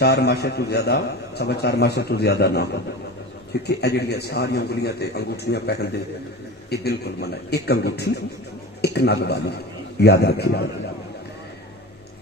4 ماشے تو زیادہ 4.5 ماشے تو زیادہ نہ ہو کیونکہ اجڑیاں ساری انگلیاں تے انگوٹھیاں پہن دے یہ بالکل منع ایک انگوٹھی ایک نگ والی یاد رکھیے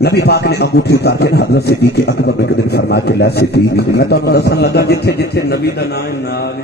نبی پاک نے انگوٹھی اتار کے حضرت صدیق اکبر نے ایک دن فرمایا کہ لا صدیق میں تو دسن لگا جتھے جتھے نبی دا نام نال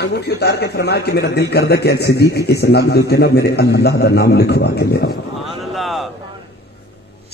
انگوٹھی اتار کے فرمایا کہ میرا دل کردا کہ صدیق اس نگ دے اوتے نا میرے اللہ دا نام لکھوا کے لے آؤ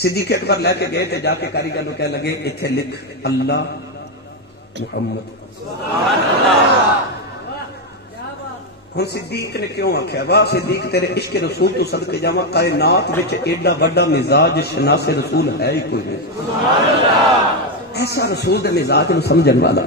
صدیق اکبر لے کے گئے تے جا کے کاریگر نو کہنے لگے ایتھے لکھ اللہ محمد. ہن صدیق نے کیوں آکھیا واہ صدیق تیرے عشق رسول تو صدقے جاواں کائنات وچ ایڈا بڑا مزاج شناس رسول ہے ہی کوئی نہیں. ایسا رسول دے مزاج نو سمجھن والا.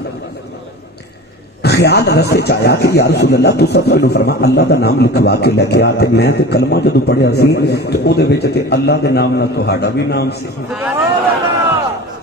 خیال رستے چایا کہ یا رسول اللہ تو سب نو فرما اللہ دا نام لکھوا کے لے کے آ تے میں تے کلمہ جدوں پڑھیا سی تے او دے وچ تے اللہ دے نام نال تہاڈا بھی نام سی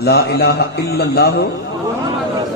لا الہ الا اللہ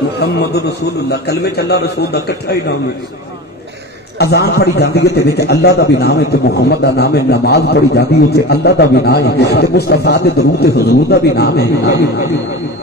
محمد رسول اللہ. کلمے چ اللہ رسول دا کٹھا ہی نام ہے. اذان پڑھی جاتی ہے تے وچ اللہ دا بھی نام ہے تے محمد دا نام ہے. نماز پڑھی جاتی ہے تے اللہ دا بھی نام ہے تے مصطفیٰ دے درود تے حضور دا بھی نام ہے.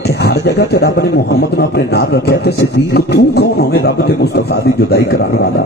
تے ہر جگہ تے رب نے محمد نو اپنے نام رکھیا تے صدیق تو کون ہوے رب تے مصطفیٰ دی جدائی کران والا.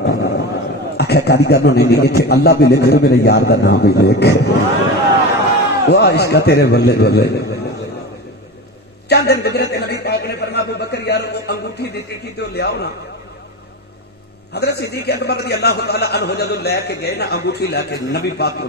آخر کاریگر نے نہیں ایتھے اللہ بھی لکھ تے میرے یار دا نام بھی لکھ. واہ عشق تیرے بلے بلے. چند دن گزرے تے نبی پاک نے فرمایا ابو بکر یار وہ انگوٹھی دیتی تھی تے لے آؤ نا. حضرت صدیق اکبر رضی اللہ تعالی عنہ جدوں لے کے گئے نا انگوٹھی لے کے نبی پاک کو.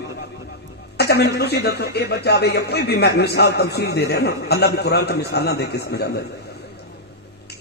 اچھا میں نے تسی دسو اے بچہ آوے یا کوئی بھی میں مثال تمثیل دے رہا نا اللہ بھی قرآن تے مثالاں دے کے سمجھاندا ہے.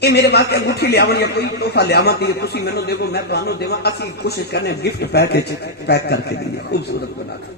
اے میرے واسطے انگوٹھی لے آون یا کوئی تحفہ لے آواں تے تسی مینوں دیو میں تانوں دیواں. اسی کوشش کرنے گفٹ پیک کر کے دیے خوبصورت بنا کے.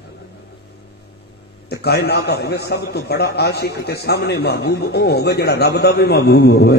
تے کائنات دا ہوے سب تو بڑا عاشق تے سامنے محبوب او ہوے جڑا رب دا بھی محبوب ہوے.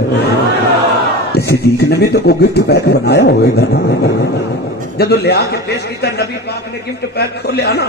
صدیق نے بھی تو کوئی گفٹ پیک بنایا ہوئے گا نا. جدو لیا کے پیش کیتا نبی پاک نے گفٹ پیک کھولیا نا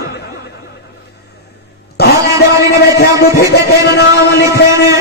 دیوالی نے بیٹھے انگوٹھی تے تیرا نام لکھے نے.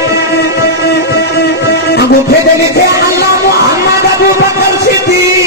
انگوٹھی تے لکھے اللہ محمد ابو بکر صدیق.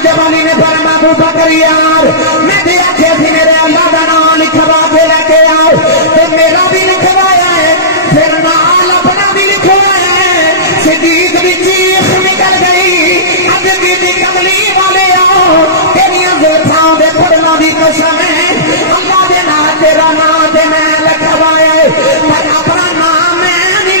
دیوالی نے فرمایا ابو بکر یار میں تے آکھیا سی میرے اللہ دا نام لکھوا کے لے کے آؤ تے میرا بھی لکھوایا ہے پھر نال اپنا بھی لکھوایا ہے. صدیق دی چیخ نکل گئی اج کی کملی والے آؤ تیریاں زلفاں دے پھڑاں دی قسم ہے اللہ دے نام تیرا نام تے میں لکھوایا ہے پر اپنا نام میں نہیں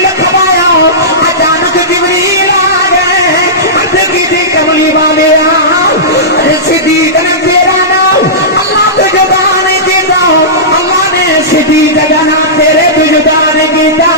لکھوایا. اچانک جبریل آ گئے اج کی کملی والے آؤ صدیق نے تیرا نام اللہ تو جدا نہیں دیتا اللہ نے صدیق کا نام تیرے تو جدا نہیں دیتا.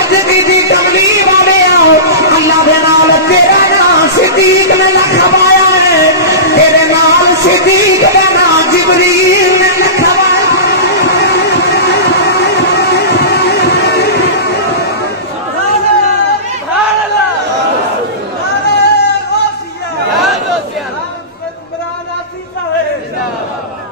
اج کی کملی والے آؤ اللہ دے نال تیرا نام صدیق نے لکھوایا ہے تیرے نال صدیق کا نام جبریل نے لکھوایا.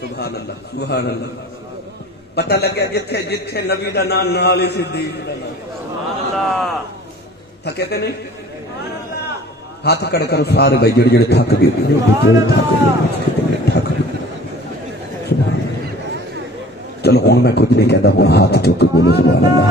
سبحان اللہ سبحان اللہ. پتہ لگیا جتھے جتھے نبی دا نام نال ہی صدیق دا نام. سبحان اللہ. تھکے تے نہیں ہاتھ کڑ کرو سارے بھائی جڑے جڑے تھک گئے تھک گئے. چلو ہوں میں کچھ نہیں کہتا ہوں ہاتھ چک کے بولو سبحان اللہ.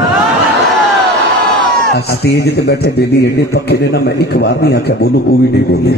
اسٹیج تے بیٹھے بیلی ایڈے پکے نے نا میں ایک بار نہیں آکھیا بولو وہ بھی نہیں بولے.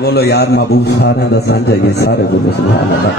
بولو یار محبوب سارے دا سانجا یہ سارے بولو سبحان اللہ.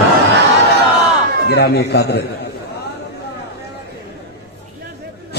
گرامی قدر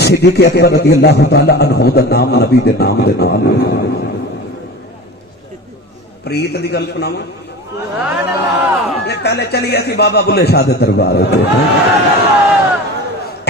صدیق اکبر رضی اللہ تعالی عنہ دا نام نبی دے نام دے نال پریت دی گل سناواں. سبحان اللہ. پہلے چلی ایسی بابا بلے شاہ دے دربار تے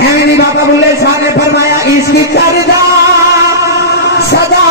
ایویں بابا بلے شاہ نے فرمایا اس کی کردا صدا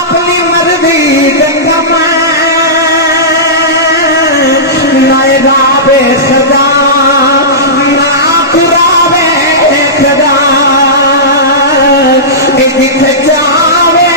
اپنی مرضی جنگم نائے رابے صدا نا قرابے خدا دکھ جاوے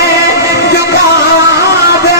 چکا دے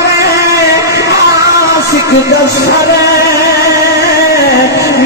عاشق دسر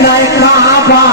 نائے کعبہ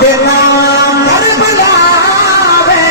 دینا کربلا وے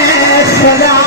صدا.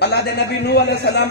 اللہ دے نبی نوح علیہ السلام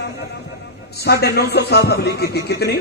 950 سال تبلیغ کی تھی. کتنی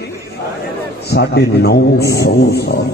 950 سال.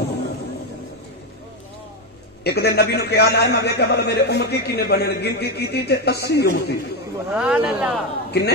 ایک دن نبی نو خیال آیا میں دیکھا بھلا میرے امتی کنے بنے گنتی کی تھی تے 80 امتی. سبحان اللہ. کنے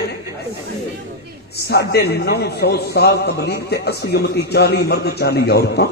950 سال تبلیغ تے 80 امتی 40 مرد 40 عورتاں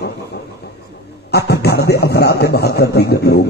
8 گھر دے افراد تے 72 دیگر لوگ.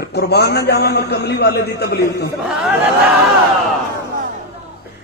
پھر قربان نہ جاواں میں کملی والے دی تبلیغ تو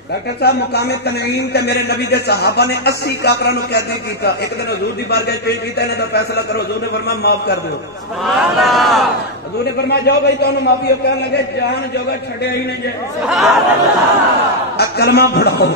ڈاکٹر صاحب مقام تنعیم تے میرے نبی دے صحابہ نے 80 کافراں نو قید کیتا. ایک دن حضور دی بارگاہ پیش کیتا, انہاں دا فیصلہ کرو. حضور نے فرمایا معاف کر دیو. سبحان اللہ. حضور نے فرمایا جاؤ بھائی تانوں معافی ہو. کہنے لگے جان جوگا چھڑیا ہی نہیں جے. سبحان اللہ. کلمہ پڑھو.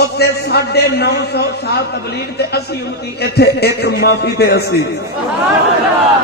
اوتے 950 سال تبلیغ تے 80 امتی, ایتھے ایک معافی تے 80. سبحان اللہ.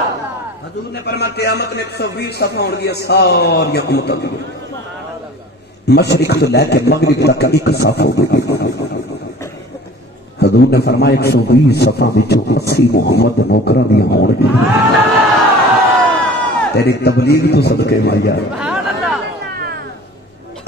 حضور نے فرمایا قیامت نے 120 صفحہ ہون گیا ساری امتاں دی. مشرق سے لے کے مغرب تک ایک صف ہو گئی. حضور نے فرمایا 120 صفحہ وچوں 80 محمد نوکراں دی ہون گی. تیری تبلیغ تو صدقے مایا.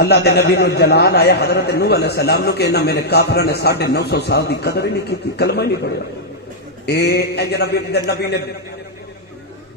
اللہ دے نبی نو جلال آیا حضرت نوح علیہ السلام نو کہ انہاں میرے کافراں نے 950 سال دی قدر ہی نہیں کی, کلمہ ہی نہیں پڑھیا. اے اج نبی نے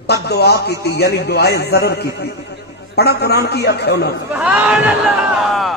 بد دعا کیتی, یعنی دعائے ضرر کیتی. پڑھا قرآن کی آخیا انہاں. سبحان اللہ.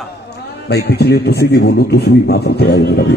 بھائی پچھلے تسی بھی بولو, تسی بھی معافی تے آئے نبی.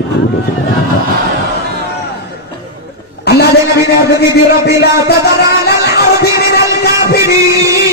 اللہ دے نبی نے عرض کی تھی ربی لا تذر علی الارض من الکافرین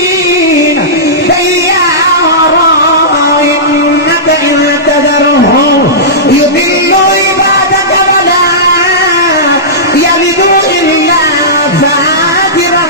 دیارا انک ان تذرهم یضلوا عبادک ولا یلدوا الا فاجرا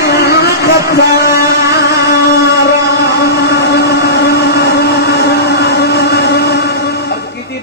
کفارا.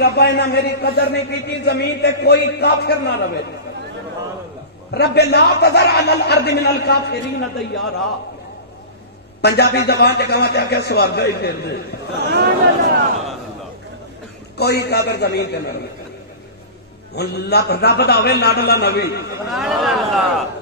رب نے میری قدر نہیں کی, زمین تے کوئی کافر نہ رہے. رب لا تذر علی الارض من الکافرین دیارا. پنجابی زبان تے کہاں تے کہ سوارگا ہی پھیر دے. کوئی کافر زمین تے نہ رہے. رب داوے لاڈلا نبی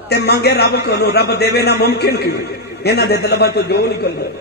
تے منگے رب کو, رب دے نہ ممکن کیوں. انہاں دے دلوں تو جو نکل جائے.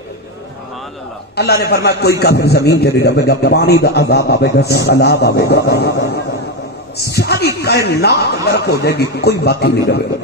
اللہ نے فرمایا کوئی کافر زمین تے نہیں رہے گا. پانی دا عذاب آوے گا, سیلاب آوے گا, ساری کائنات غرق ہو جائے گی, کوئی باقی نہیں رہے گا.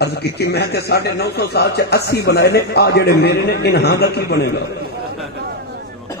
عرض کی میں تے 950 سال سے 80 بنائے نے, آ جڑے میرے نے انہاں دا کی بنے گا.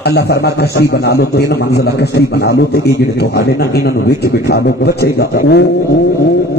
اللہ فرمایا کشتی بنا لو, 3 منزلہ کشتی بنا لو, تے اے جڑے تہاڈے نا انہاں نو وچ بٹھا لو, بچے گا او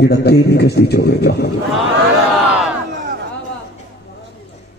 جڑا تیری کشتی چ ہوے گا.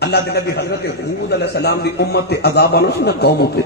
اللہ دے نبی حضرت ہود علیہ السلام دی امت تے عذاب آنا سی نا قوم تے.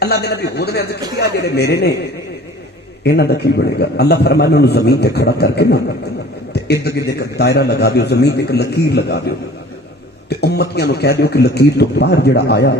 اللہ دے نبی ہود نے عرض کی جڑے میرے نے انہاں دا کی بنے گا. اللہ فرمایا انہاں زمین تے کھڑا کر کے نا تے ارد گرد ایک دائرہ لگا دیو, زمین تے ایک لکیر لگا دیو, تے امتیاں نو کہہ دیو کہ لکیر تو باہر جڑا آیا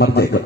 مر دے گا.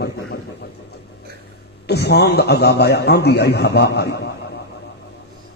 طوفان دا عذاب آیا, آندھی آئی, ہوا آئی,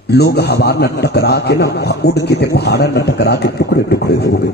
لوگ ہوا نہ ٹکرا کے نا اڑ کے تے پہاڑاں نہ ٹکرا کے ٹکڑے ٹکڑے ہو گئے.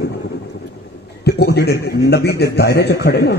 تے او جڑے نبی دے دائرے چ کھڑے نا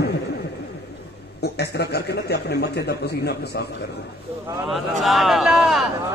وہ اس طرح کر کے نا تے اپنے متھے دا پسینہ صاف کر دے. سبحان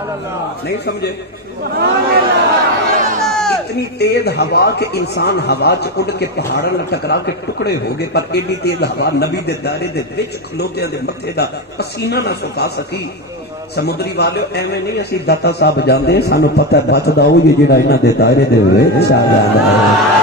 اللہ. نہیں سمجھے؟ اتنی تیز ہوا کہ انسان ہوا چ اڑ کے پہاڑاں نہ ٹکرا کے ٹکڑے ہو گئے, پر ایڈی تیز ہوا نبی دے دائرے دے وچ کھلوتیاں دے متھے دا پسینہ نہ سکا سکی. سمندری والے ایویں نہیں اسی داتا صاحب جاندے, سانو پتہ ہے بچدا او یہ جڑا انہاں دے دائرے دے وچ آ جاندا ہے.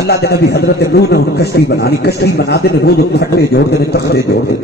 اللہ دے نبی حضرت نوح نے کشتی بنانی, کشتی بنا دے روز پھٹے جوڑ دے, تختے جوڑ دے,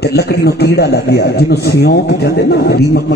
تے لکڑی نو کیڑا لگ گیا جنوں سیونک کہندے نا, ریمک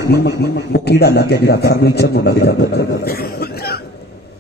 او کیڑا لگ گیا جڑا فرنیچر نو لگ جاندا.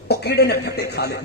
او کیڑے نے پھٹے کھا لے.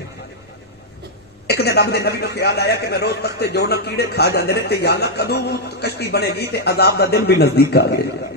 ایک دن رب دے نبی نو خیال آیا کہ میں روز تختے جوڑنا, کیڑے کھا جاندے نے, تے یا اللہ کدوں کشتی بنے گی, تے عذاب دا دن بھی نزدیک آ گیا.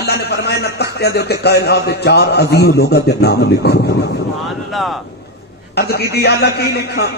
اللہ نے فرمایا نہ تختیاں دے اوتے کائنات دے 4 عظیم لوگاں دے نام لکھو. سبحان اللہ. عرض کیتی یا اللہ کی لکھاں؟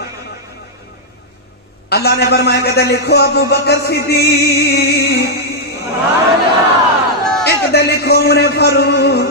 اللہ نے فرمایا کہ لکھو ابو بکر صدیق, ایک دے لکھو عمر فاروق,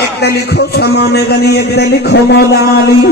ایک دے لکھو سامان غنی, ایک دے لکھو مولا علی.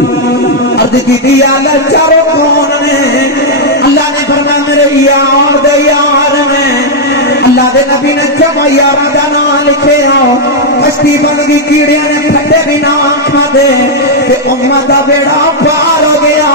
عرض کی یا اللہ چاروں کون نے؟ اللہ نے فرمایا میرے یار دے یار نے. اللہ دے نبی نے جب یاراں دا نام لکھے آؤ, کشتی بن گئی, کیڑیاں نے پھٹے بھی نہ کھا دے, تے امت دا بیڑا پار ہو گیا.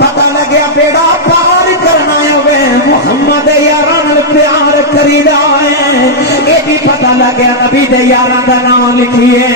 پتہ لگیا بیڑا پار کرنا ہوئے محمد یاراں نال پیار کریدا ہے. اے بھی پتہ لگیا نبی دے یاراں دا نام لکھیے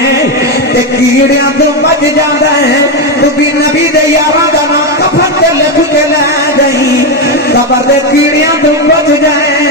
تے کیڑیاں تو بچ جاندا ہے. تو بھی نبی دے یاراں دا نام کفن تے لکھ کے لے جائیں, قبر دے کیڑیاں تو بچ جائیں.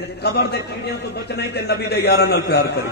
جے قبر دے کیڑیاں تو بچنا ہی تے نبی دے یاراں نال پیار کری.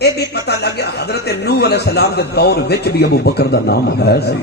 یہ بھی پتہ لگ گیا حضرت نوح علیہ السلام دے دور وچ بھی ابو بکر دا نام ہے سی.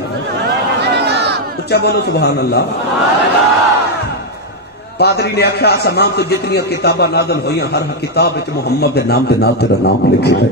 اچھا بولو سبحان اللہ. پادری نے آخیا آسمان تو جتنی کتاباں نازل ہوئیاں ہر کتاب وچ محمد دے نام دے نال تیرا نام لکھے ہے.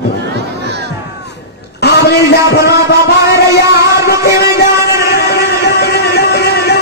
آپ نے فرمایا بابا میرے یار کو کیویں جانا.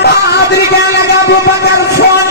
پادری کہنے لگا ابو بکر سن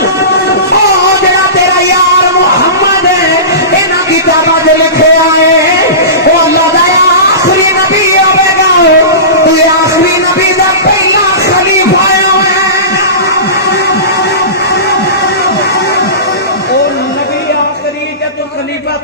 او جڑا تیرا یار محمد ہے انہاں کتاباں دے لکھے آئے او اللہ دا آخری نبی ہوے گا. تو آخری نبی دا پہلا خلیفہ ہے.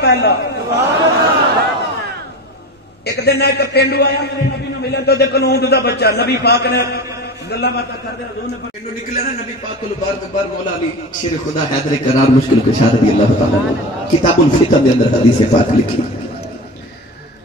پہلا ایک دن ایک پینڈو آیا میرے نبی نو ملن تو دیکھ اونٹ دا بچہ نبی پاک نے گلاں باتاں کردے حضور نے پینڈو نکلے نا نبی پاک کو بار مولا علی شیر خدا حیدر کرار مشکل کشا رضی اللہ تعالی عنہ کتاب الفتن دے اندر حدیث پاک لکھی.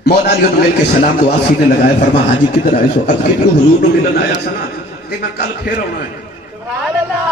مولا علی نے مل کے سلام دعا سینے لگائے فرما حاجی کدھر آئے سو عرض کی حضور نو ملن آیا سنا تے میں کل پھر آنا ہے. سبحان اللہ.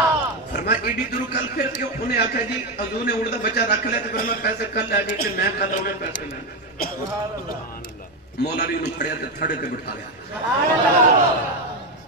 فرمایا ایڈی دور کل پھر کیوں؟ انہیں آخیا جی حضور نے اونٹ دا بچہ رکھ لیا تو فرمایا پیسے کل لے گئی کہ میں کل آنے پیسے لینے. مولا علی نے پھڑیا تے تھڑے تے بٹھا لیا.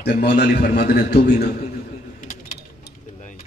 تے مولا علی فرماتے نے تو بھی نا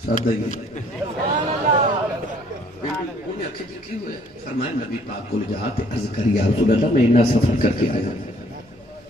سادہ ہی. انہیں آخیا جی کیوں ہوئے؟ فرمایا نبی پاک کو جا تے عرض کری یا رسول اللہ میں اتنا سفر کر کے آیا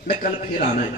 میں کل پھر آنا ہے.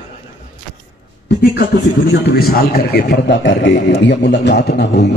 دیکھا تسی دنیا تو وصال کر کے پردہ کر گئے یا ملاقات نہ ہوئی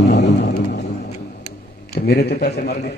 تو میرے تے پیسے مر گئے.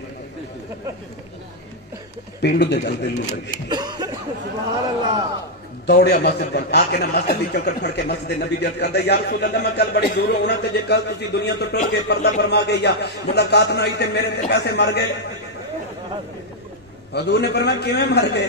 پینڈو دے گل دل میں لگے دوڑیا مسجد پر آ کے نا مسجد دی چوکٹ پھڑ کے مسجد نبی بیعت کردا یا رسول اللہ میں کل بڑی دور ہونا تے جے کل تسی دنیا تو ٹر کے پردہ فرما گئے یا ملاقات نہ ہوئی تے میرے تے پیسے مر گئے. حضور نے فرمایا کیویں مر گئے؟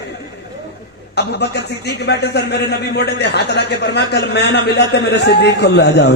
ابو بکر صدیق بیٹھے سر میرے نبی موڑے تے ہاتھ رکھ کے فرمایا کل میں نہ ملا تے میرے صدیق کو لے جاؤ.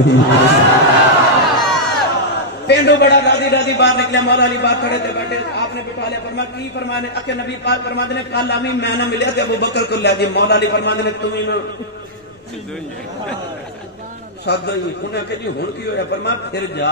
پینڈو بڑا راضی راضی باہر نکلے. مولا علی باہر کھڑے تے بیٹھے آپ نے بٹھا لیا. فرمایا کی فرمانے اکے نبی پاک فرماتے نے کل امی میں نہ ملیا تے ابو بکر کو لے جی. مولا علی فرماتے نے تم ہی نہ سادہ ہی. انہیں کہ جی ہن کی ہویا؟ فرمایا پھر جا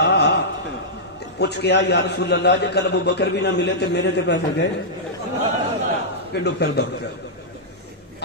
پوچھ کے آ یا رسول اللہ جے کل ابو بکر بھی نہ ملے تے میرے تے پیسے گئے. پینڈو پھر دوڑ گیا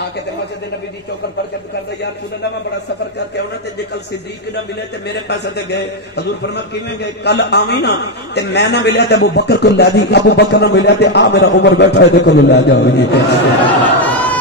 آ کے تے مسجد نبی دی چوکٹ پر جب کردا یا رسول اللہ میں بڑا سفر کر کے آنا تے جے کل صدیق نہ ملے تے میرے پیسے تے گئے. حضور فرمایا کیویں گئے؟ کل آویں نا تے میں نہ ملیا تے ابو بکر کو لے جی. ابو بکر نہ ملیا تے آ میرا عمر بیٹھا ہے تے کو لے جاؤ.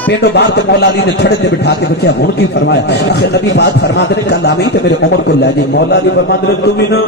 پیٹو باہر تے مولا علی نے تھڑے تے بٹھا کے پوچھا ہن کی فرمایا؟ کہ نبی پاک فرماتے نے کل آویں تے میرے عمر کو لے جی. مولا علی فرماتے نے تو بھی نہ.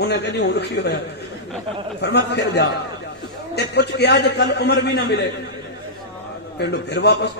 انہیں کہ جی ہن کی ہویا؟ فرمایا پھر جا تے پوچھ کے آج کل عمر بھی نہ ملے. پینڈو پھر واپس.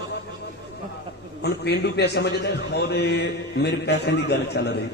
ہن پینڈو پہ سمجھدا اور میرے پیسے دی گل چل رہی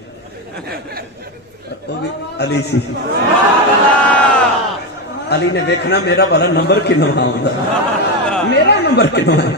وہ بھی علی سی. علی نے دیکھنا میرا والا نمبر کنوں آوندا میرا نمبر کنوں ہے.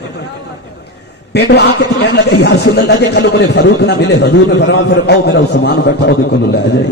پینڈو آ کے کہنے لگا یا رسول اللہ جے کل عمر فاروق نہ ملے. حضور نے فرمایا پھر او میرا عثمان بیٹھا او دے کولوں لے جائے.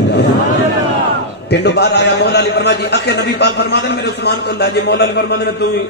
پینڈو باہر آیا. مولا علی فرمایا جی اکھے نبی پاک فرماتے ہیں میرے عثمان کو لے جائے. مولا علی فرماتے ہیں تو ہی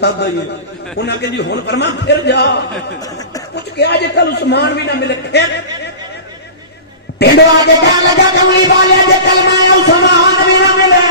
سادہ ہی. انہیں کہ جی ہن فرما پھر جا کچھ کیا جے کل عثمان بھی نہ ملے. پھر پینڈو آگے کہنے لگا کملی والے جے کل میں عثمان بھی نہ ملے.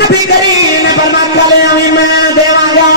نبی کریم نے فرمایا کل آویں میں دیواں گا.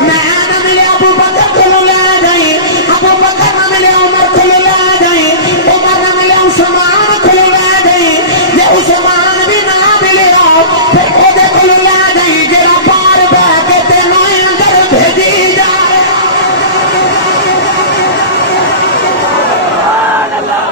میں نہ ملے ابو بکر کو لے جائیں. ابو بکر نہ ملے عمر کو لے جائیں. عمر نہ ملے عثمان کو لے جائیں. جے عثمان بھی نہ ملے گا پھر او دے کو لے جائیں جڑا پار بہ کے تے نویں اندر بھیجی جائے. سبحان اللہ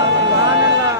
سبحان اللہ.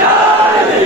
یا علی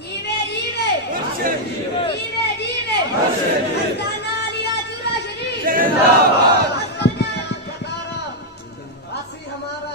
جیوے جیوے جیوے جیوے استانا علی راجورا شریف زندہ باد. آسی ہمارا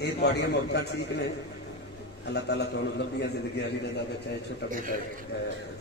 یہ بڑیاں موقع ٹھیک نے. اللہ تعالیٰ تو لمبی زندگی علی رضا بچہ ہے. چھوٹا بیٹا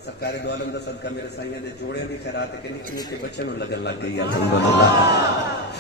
سرکار دو عالم دا صدقہ میرے سائیاں دے جوڑے بھی خیرات کہ نکے نکے بچے نوں لگن لگ گئی. الحمدللہ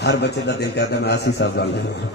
ہر بچے دا دل کردا میں آسی صاحب بن جاواں.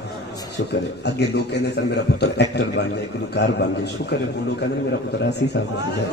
شکر ہے. اگے لوگ کہندے سن میرا پتر ایکٹر بن جائے گلوکار بن جائے. شکر ہے ہن لوگ کہندے میرا پتر آسی صاحب بن جائے.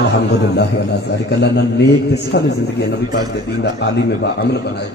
الحمدللہ علی ذالک. اللہ نے نیک تے ساری زندگی نبی پاک دے دین دا عالم با عمل بنائے.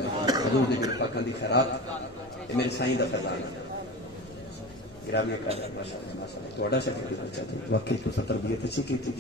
حضور دے پاکاں دی خیرات یہ میرے سائیں کا خزانہ گرامی قدر ماشاءاللہ تھوڑا سا بچہ تھا واقعی تو تربیت اچھی کی تھی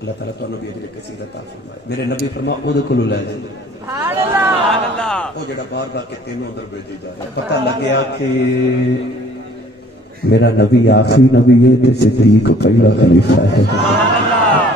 اللہ تعالیٰ تو بھی اجر کثیر عطا فرمائے میرے نبی فرما او دے کولوں لے جائے سبحان اللہ او جڑا بار بار کے تینوں اندر بھیجی جا رہا پتہ لگیا کہ میرا نبی آخری نبی ہے تے صدیق پہلا خلیفہ ہے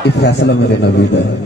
یہ فیصلہ میرے نبی دا ہے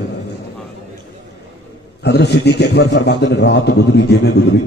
حضرت صدیق اکبر فرماتے ہیں رات گزری جی میں گزری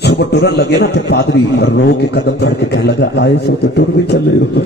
صبح ٹرن لگے نا تے پادری رو کے قدم پڑھ کے کہنے لگا آئے سو تے ٹر بھی چلے ہو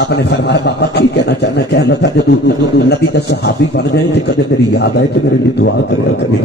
آپ نے فرمایا بابا کی کہنا چاہنا کہنے لگا جب نبی کا صحابی بن جائیں تے کدے میری یاد آئے تے میرے لیے دعا کریا کرے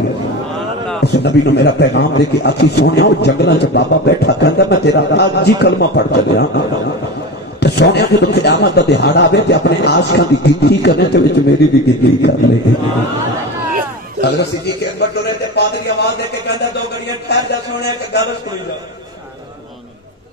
اس نبی نے میرا پیغام دے کے آخی سونے ہو جنگلہ سے بابا بیٹھا کہندا میں تیرا آج جی کلمہ پڑھ چلیا تے سونے جو قیامت دا دہاڑا آوے تے اپنے عاشقاں دی گنتی کرنے تے وچ میری بھی گنتی کر لے حضرت صدیق اکبر ٹرے تے پادری آواز دے کے کہندا دو گھڑیاں ٹھہر جا سونے کہ گل سن جا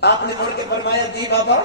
آپ نے مڑ کے فرمایا جی بابا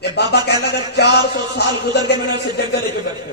تے بابا کہنے لگا 400 سال گزر گئے میں نے اسے جنگل وچ بیٹھے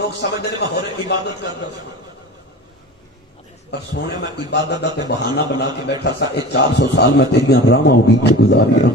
لوگ سمجھدے نے میں ہور عبادت کردا ہوں پر سونے میں عبادت دا تے بہانہ بنا کے بیٹھا سا اے 400 سال میں تیریاں راواں وچ گزاریاں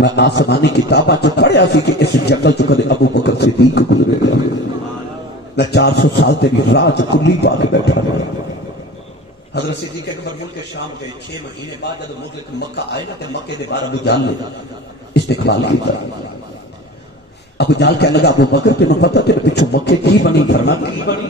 میں آسمانی کتاباں چ پڑھیا سی کہ اس جنگل چ کدے ابو بکر صدیق گزرے گا میں 400 سال تیری راہ چ کلی پا کے بیٹھا رہا حضرت صدیق اکبر ملک شام گئے 6 مہینے بعد جب ملک مکہ آئے نا تے مکے دے باہر ابو جہل نے استقبال کیتا ابو جہل کہنے لگا ابو بکر تینوں پتہ تیرے پیچھے مکے کی بنی فرمایا کی بنی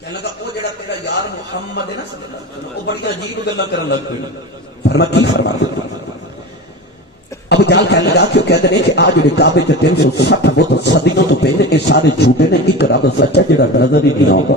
کہنے لگا او جڑا تیرا یار محمد ہے نا صلی اللہ علیہ وسلم او بڑی عجیب گلاں کرن لگ پے فرمایا کی فرمایا ابو جہل کہنے لگا کہ کہتے ہیں کہ آج جڑے کعبے تے 360 بت صدیوں تو پہلے اے سارے جھوٹے نے ایک رب سچا جڑا نظر ہی نہیں آتا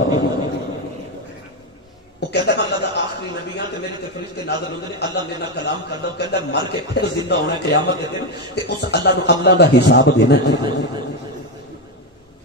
وہ کہتا ہے اللہ دا آخری نبی ہاں تے میرے تے فرشتے نازل ہوندے نے اللہ میرے نال کلام کردا او کہندا مر کے پھر زندہ ہونا قیامت دے دن تے اس اللہ نو عملاں دا حساب دینا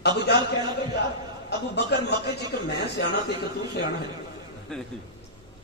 ابو جہل کہنے لگا یار ابو بکر مکے چ کہ میں سیاںا تے کہ تو سیاںا ہے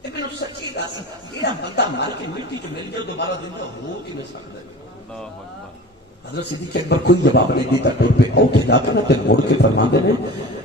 تے مینوں سچی دس جیڑا بندہ مر کے مٹی چ مل جائے دوبارہ زندہ ہو کیویں سکدا ہے اللہ اکبر حضرت صدیق اکبر کوئی جواب نہیں دیتا ٹر پہ او تے جا کے نا تے مڑ کے فرماندے نے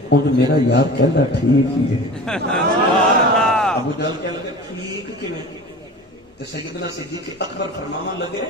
او جو میرا یار کہندا ٹھیک ہی ہے ابو جہل کہنے لگے ٹھیک کیویں تے سیدنا صدیق اکبر فرماون لگے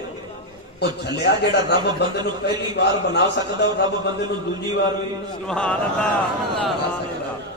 او جھلیا جیڑا رب بندے نو پہلی بار بنا سکدا او رب بندے نو دوجی بار بھی سبحان اللہ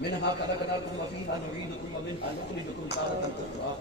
منها خلقناكم وفيها نعيدكم ومنها نخرجكم تارة أخرى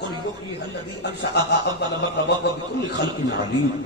قل يحيي الذي أنشأها أول مرة وهو بكل خلق عليم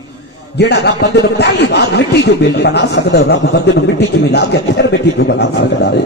جیڑا رب بندے نو پہلی بار مٹی جو بنا سکدا رب بندے نو مٹی چ ملا کے پھر مٹی جو بنا سکدا ہے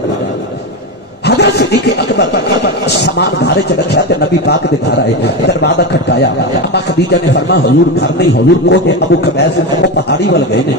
حضرت صدیق اکبر سامان گھر چ رکھیا تے نبی پاک دے گھر آئے دروازہ کھٹکایا اما خدیجہ نے فرمایا حضور گھر نہیں حضور کو کہ ابو قبیس وہ پہاڑی ول گئے نے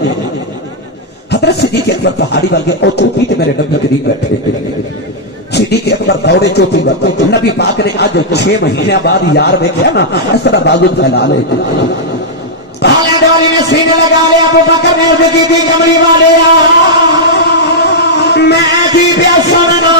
حضرت صدیق اکبر پہاڑی ول گئے او چوٹی تے میرے نبی قریب بیٹھے صدیق اکبر دوڑے چوٹی ول نبی پاک نے اج 6 مہینے بعد یار دیکھیا نا اس طرح بازو پھیلا لے کالے ڈوری میں سینے لگا لے ابو بکر نے عرض کی تھی کملی والے میں کی پیا سننا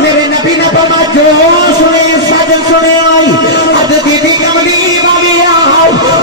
میرے نبی نے فرمایا جو سنے سج سنے آئی عرض کی تھی کملی والے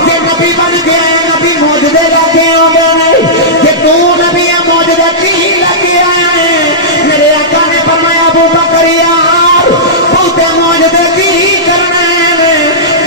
کہ نبی بن گئے نبی معجزے لے کے آوے کہ تو نبی معجزے کی لے کے آیا ہے میرے آقا نے فرمایا ابو بکر یار بہت معجزے کی کرنا ہے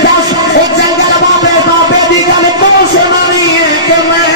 دس جنگل بابے بابے دی گل تو سنانی ہے کہ میں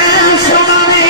سنانی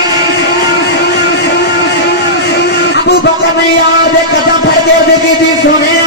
ابو بکر نے یاد قدم پھڑ کے دیکھی تھی سنے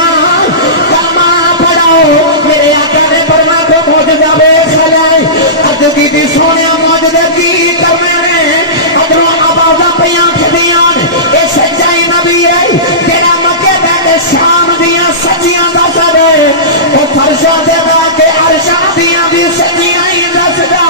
کلمہ پڑھاؤ میرے آقا نے فرمایا کو معجزہ بے سلائے عرض کی تھی سونے معجزے کی کرنے میں ادروں آوازاں پیاں کھدیاں اے سچائی نبی ہے تیرا مکے بیٹھے شام دیاں سچیاں دس دے وہ فرشاں دے دا کہ عرشاں دیاں بھی سچیاں ہی دس دا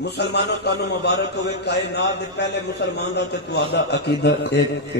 مسلمانوں تانوں مبارک ہوئے کائنات دے پہلے مسلمان دا تے تہاڈا عقیدہ ایک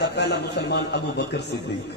دا پہلا مسلمان ابو بکر صدیق.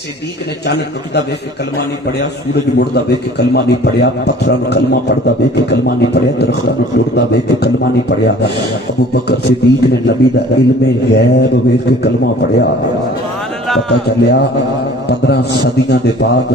صدیق نے چاند ٹکتا ویکھ کے کلمہ نہیں پڑھیا، سورج مڑدا ویکھ کے کلمہ نہیں پڑھیا، پتھراں نوں کلمہ پڑھدا ویکھ کے کلمہ نہیں پڑھیا، درختاں نوں ٹوٹدا ویکھ کے کلمہ نہیں پڑھیا. ابو بکر صدیق نے نبی دا علم غیب ویکھ کے کلمہ پڑھیا. پتہ چلیا 15 صدیاں دے بعد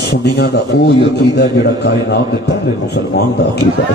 سنیاں دا او عقیدہ جڑا کائنات دے پہلے مسلمان دا عقیدہ سی.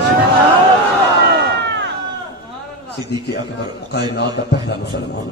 صدیق اکبر کائنات دا پہلا مسلمان.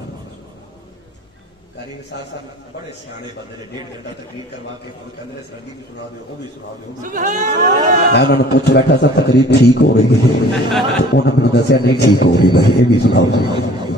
قاری نثار صاحب بڑے سیانے بندے نے 1.5 گھنٹہ تقریر کروا کے ہن کہندے نے سرگی بھی سنا دیو، او بھی سنا دیو. میں انہاں نوں پوچھ بیٹھا سا تقریر ٹھیک ہو رہی ہے تو انہوں نے دسیا نہیں ٹھیک ہو رہی بھائی یہ بھی سناؤ.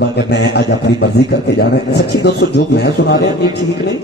مگر میں اج اپنی مرضی کر کے جانا ہے. سچی دوستو جو میں سنا رہا یہ ٹھیک نہیں،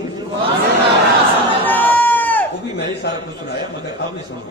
وہ بھی میں ہی سارا کچھ سنایا مگر آپ بھی سناؤ.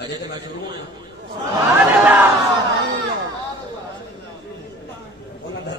اجے تو میں شروع ہوا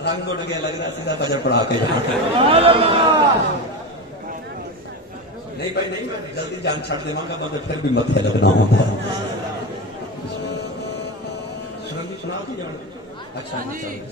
رنگ اڑ گیا، لگ رہا سیدھا فجر پڑھا کے نہیں بھائی نہیں، میں جلدی جان چھڑ دیواں گا مگر پھر بھی متھے لگنا ہوتا. سنا کی جان اچھا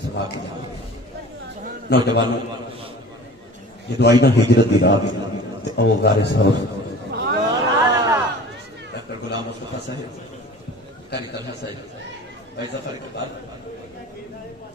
سنا کی جان. نوجوانوں جدو آئی نا ہجرت دی رات تے او غار ثور ڈاکٹر غلام مصطفیٰ صاحب، قاری طلحہ صاحب، بھائی ظفر اقبال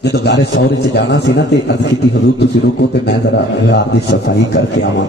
جدو غار ثور سے جانا سی نا تے عرض کیتی حضور تسی رکو تے میں ذرا غار دی صفائی کر کے آواں.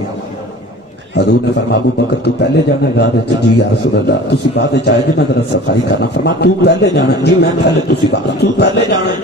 حضور نے فرمایا ابو بکر تو پہلے جانا ہے غار وچ؟ جی یا رسول اللہ. تسی بعد وچ آئے جی میں ذرا صفائی کرنا. فرمایا تو پہلے جانا ہے؟ جی میں پہلے. تسی بعد. تو پہلے جانا ہے؟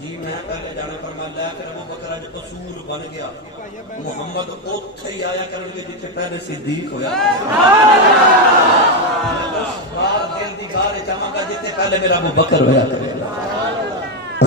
جی میں پہلے جانا. فرمایا لے کر ابو بکر اج اصول بن گیا، محمد اوتھے ہی آیا کرن گے جتھے پہلے صدیق ہویا. بعد دل دی غار وچ آواں گا جتھے پہلے میرا ابو بکر ہویا کرے.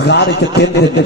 غار وچ 3 دن تے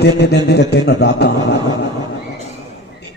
3 راتاں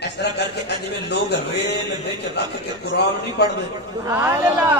اس طرح کر کے اج میں لوگ ریل وچ رکھ کے قرآن نہیں پڑھدے. سبحان اللہ.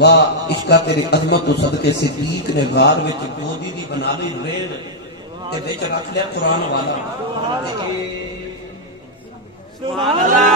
واہ عشقا تیری عظمت تو صدقے صدیق نے غار وچ گودی دی بنا لی ریل تے وچ رکھ لیا قرآن والا. سبحان اللہ.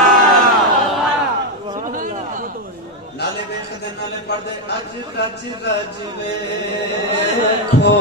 نالے ویکھ دے نالے پڑھ دے اج رج رج ویکھو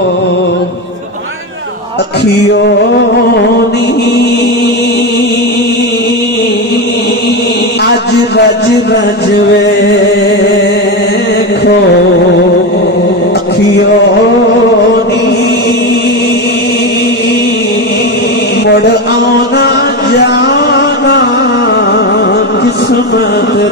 اکھیوں نی اج رج رج ویکھو اکھیوں نی مڑ آنا جانا قسمت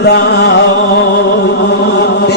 دا.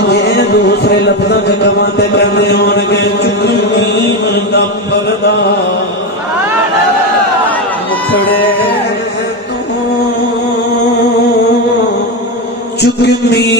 جے دوسرے لفظاں کے کماں تے کہندے ہون گے چکمی دا پردہ مکھڑے تو چکمی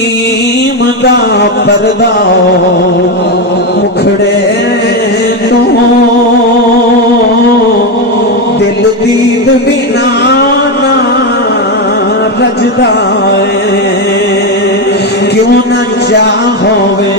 دا پردہ مکھڑے تو دل دید بنا رجدا کیوں نہ چاہوے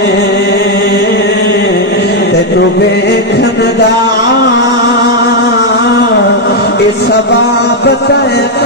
تینو ویکھن دا اے سباب تک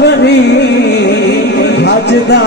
بڑی حجدا.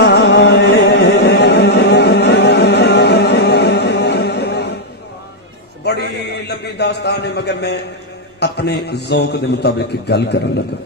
بڑی لمبی داستان ہے مگر میں اپنے ذوق دے مطابق گل کرن لگا.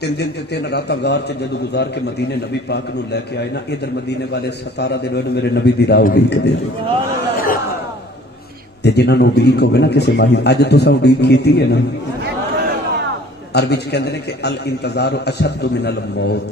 3 دن تے 3 راتاں غار چ جدو گزار کے مدینے نبی پاک نو لے کے آئے نا ادھر مدینے والے 17 دن ہوئے میرے نبی دی راہ اڈیک دے تے جنہاں نو اڈیک ہوئے نا کسے ماہی اج تساں اڈیک کیتی ہے نا. عربی چ کہندے نے کہ الانتظار اشد من الموت.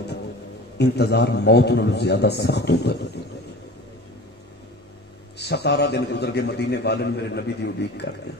انتظار موت نالوں زیادہ سخت ہوتا ہے. 17 دن گزر کے مدینے والے میرے نبی دی اڈیک کر کے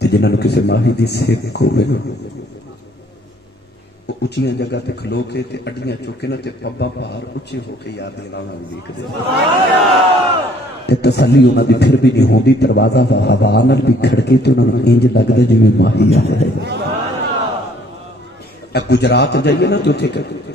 تے جنہاں نو کسے ماہی دی سیک ہوئے نا وہ اچھیاں جگہ تے کھلو کے تے اڈیاں چوکے نا تے پبا پہار اچھے ہو کے یاد دینا دیکھ دے تے تسلی انہاں دی پھر بھی نہیں ہوندی. دروازہ ہوا نال بھی کھڑکے تے انہاں نوں انج لگدا جویں ماہی آ رہے. گجرات جائیے نا تو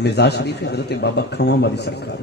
مزاج شریف حضرت بابا کھواں والی سرکار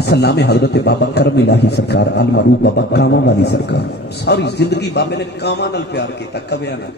اصل نام حضرت بابا کرم الہی سرکار المعروف بابا کھواں والی سرکار. ساری زندگی بابے نے کھواں نال پیار کیتا کویاں نال.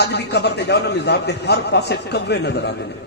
اج بھی قبر تے جاؤ نا مزار تے ہر پاسے کوے نظر آتے ہیں.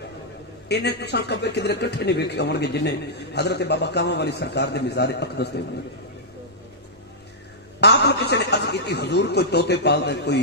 انہیں تساں کبے کدھر کٹھے نہیں ویکھے ہون گے جنہیں حضرت بابا کھواں والی سرکار دے مزار اقدس دے ہوئے. آپ نے کسی نے عرض کی حضور کوئی طوطے پالتا ہے، کوئی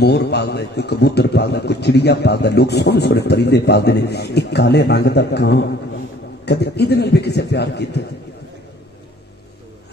مور پالتا ہے، کوئی کبوتر پالتا ہے، کوئی چڑیا پالتا ہے، لوگ سونے سونے پرندے پالتے ہیں، ایک کالے رنگ دا کان کدے ادھر بھی کسے پیار کیتا ہے؟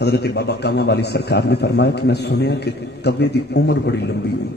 حضرت بابا کاما والی سرکار نے فرمایا کہ میں سنیا کہ کبے دی عمر بڑی لمبی ہوئی۔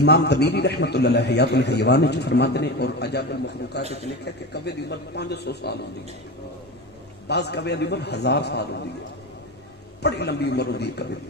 امام تبیری رحمت اللہ علیہ حیات الحیوان نے فرماتے ہیں اور عجائب المخلوقات نے لکھا کہ کبے دی عمر 500 سال ہوتی ہے، بعض کبے دی عمر 1000 سال ہوتی ہے، بڑی لمبی عمر ہوتی ہے کبے دی۔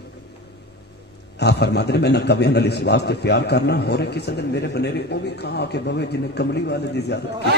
آپ فرماتے ہیں میں نہ کبے نہ اس واسطے پیار کرنا ہو رہے کسی دن میرے بنیرے وہ بھی کہاں آ کے بوے جنہیں کملی والے دی زیادت کی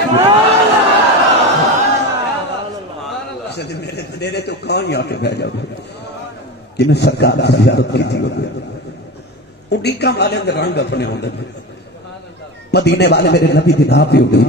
کسی دن میرے بنیرے تو کہاں ہی آ کے بہ جاؤ جنہیں سرکار کی زیادت کی تھی اڈیکا والے اندر رنگ اپنے ہوندے مدینے والے میرے نبی دی راہ پہ اڈیک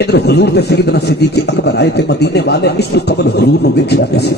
ادھر حضور تے سیدنا صدیق اکبر آئے تھے مدینے والے اس تو قبل حضور نو ویکھیا سی،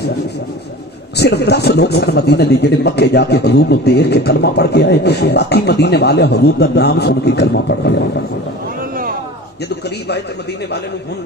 صرف 10 لوگ سن مدینے دے جڑے مکے جا کے حضور نو دیکھ کے کلمہ پڑھ کے آئے، باقی مدینے والے حضور دا نام سن کے کلمہ پڑھ کے آئے۔ جدو قریب آئے تے مدینے والے نو ہن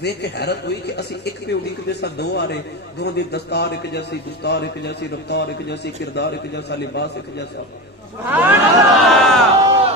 ویکھ کے حیرت ہوئی کہ اسی ایک پہ اڈیک دے سا دو آ رہے، دو دی دستار ایک جیسی، دستار ایک جیسی، رفتار ایک جیسی، کردار ایک جیسا، لباس ایک جیسا۔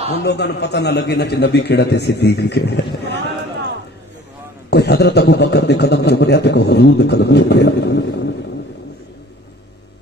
ہن لوگاں نو پتہ نہ لگے نہ کہ نبی کیڑا تے صدیق کیڑا، کوئی حضرت ابو بکر دے قدم چوم رہا تے کوئی حضور دے قدم چوم رہا۔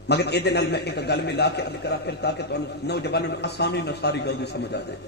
مگر یہ میں ایک گل ملا کے عرض کرا پھر تاکہ نوجوانوں نے آسانی نہ ساری گل دی سمجھ آ جائے۔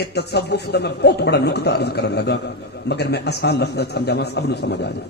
یہ تصوف دا میں بہت بڑا نقطہ عرض کرن لگا مگر میں آسان لفظ سمجھاواں سب نو سمجھ آ جائے۔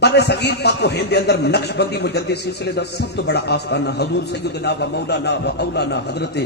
بر صغیر پاک و ہند دے اندر نقش بندی مجدد سلسلے دا سب تو بڑا آستانہ حضور سیدنا و مولانا و اولانا حضرت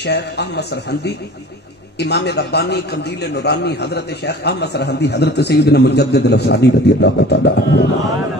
شیخ احمد سرہندی امام ربانی قندیل نورانی حضرت شیخ احمد سرہندی حضرت سیدنا مجدد الافسانی رضی اللہ تعالی عنہ،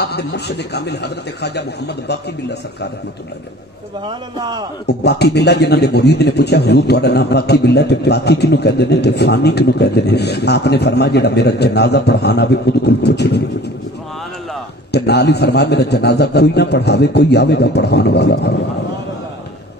آپ دے مرشد کامل حضرت خواجہ محمد باقی باللہ سرکار رحمت اللہ علیہ۔ سبحان اللہ۔ وہ باقی باللہ جنہاں نے مرید نے پوچھا حضور تہاڈا نام باقی باللہ تے باقی کینوں کہندے نے تے فانی کینوں کہندے نے؟ آپ نے فرمایا جڑا میرا جنازہ پڑھانا بھی خود کول پوچھ لے۔ سبحان اللہ۔ تے نال ہی فرمایا میرا جنازہ کوئی نہ پڑھاوے کوئی آوے گا پڑھان والا۔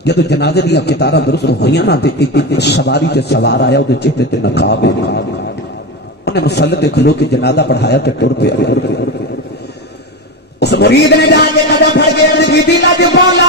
جدو جنازے دیا کتارا درست ہوئیاں نا تے ایک سواری تے سوار آیا وہ چہرے تے نقاب ہے، انہیں مسلط تے کھلو کے جنازہ پڑھایا تے ٹر پیا۔ اس مرید نے جا کے قدم پھڑ کے عرض کی لج بولا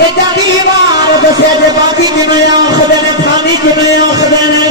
اے جڑی وار دسے تے باقی کنے آکھدے نے تھانی کنے آکھدے نے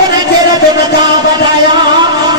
انہیں چہرے تے نقاب ہٹایا،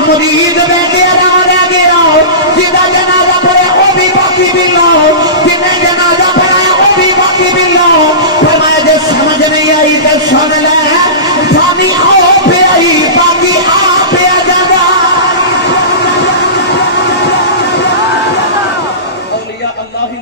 مرید میں کے رہ گیا جدا جنازہ پڑھے وہ بھی باقی باللہ، جنہیں جنازہ پڑھایا وہ بھی باقی باللہ۔ فرمایا جے سمجھ نہیں آئی تے سن لے تھانی آؤ پہ آئی باقی آ پہ آ جانا۔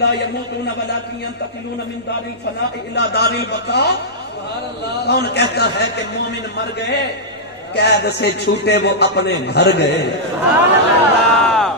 لا يموتون ولكن ينتقلون من دار الفناء الى دار البقاء۔ کون کہتا ہے کہ مومن مر گئے قید سے چھوٹے وہ اپنے گھر گئے؟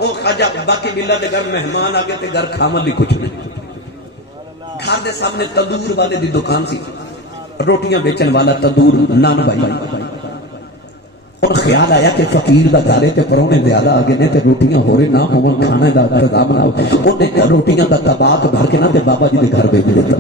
وہ خواجہ باقی باللہ دے گھر مہمان آگے تے گھر کھاون لی کچھ نہیں، گھر دے سامنے تندور والے دی دکان سی، روٹیاں بیچن والا تندور نان بھائی، اور خیال آیا کہ فقیر دا گھر تے پرونے زیادہ آگے نے تے روٹیاں ہو رہے نہ ہون کھانے دا انتظام نہ ہو، انہیں روٹیاں دا کباک بھر کے نہ تے بابا جی دے گھر بھیج دیتا۔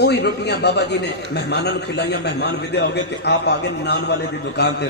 وہی روٹیاں بابا جی نے مہمانوں نے کھلائیاں، مہمان ودے ہو گئے تے آپ آگے نان والے دی دکان تے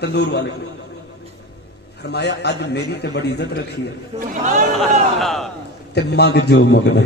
تندور والے کو فرمایا اج میری تے بڑی عزت رکھی ہے تے مانگ جو مگنا۔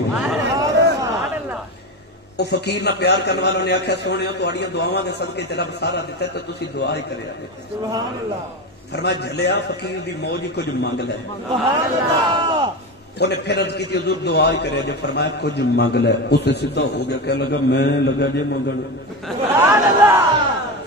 وہ فقیر نہ پیار کرنے والوں نے آکھیا سونے تہاڈیاں دعاواں دے صدقے تے رب سارا دیتا ہے تو تسی دعا ہی کریا۔ سبحان اللہ۔ فرمایا جھلیا فقیر دی موج ہی کچھ مانگ لے۔ سبحان اللہ۔ انہیں پھر عرض کی حضور دعا ہی کرے جے، فرمایا کچھ مانگ لے۔ اسے سیدھا ہو گیا کہنے لگا میں لگا جے مانگن۔ سبحان اللہ۔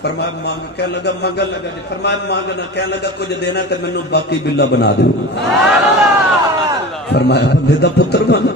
فرمایا مانگ، کہنے لگا مانگن لگا جے، فرمایا مانگنا، کہنے لگا کچھ دینا تے مینوں باقی باللہ بنا دیو۔ سبحان اللہ۔ فرمایا بندے دا پتر بن،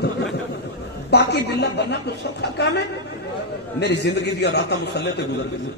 باقی باللہ بننا کوئی سوکھا کام ہے؟ میری زندگی دیا راتاں مصلے تے گزر گئی۔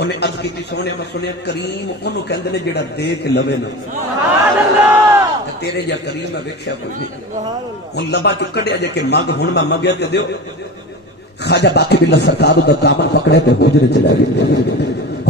انہیں عرض کی سونے میں سنیا کریم انہوں کہندے نے جڑا دے کے لوے نا۔ سبحان اللہ۔ تیرے یا کریم میں ویکھیا کوئی نہیں، ہن لبا چ کڈیا جے کہ مانگ ہن میں منگیا تے دیو۔ خواجہ باقی باللہ سرکار دا دامن پکڑے تے حجرے چلے گئے،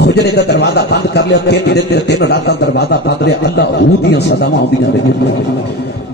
حجرے دا دروازہ بند کر لیا، 3 دن 3 راتاں دروازہ بند رہیا، اللہ ہو دیاں صداواں آندیاں رہیاں۔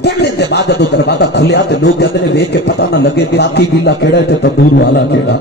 پہلے دے بعد جدوں دروازہ کھلیا تے لوگ کہندے نے ویکھ کے پتہ نہ لگے کہ باقی باللہ کیڑا تے تندور والا کیڑا۔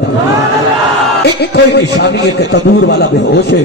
کوئی نشانی ہے کہ تندور والا بے ہوش ہے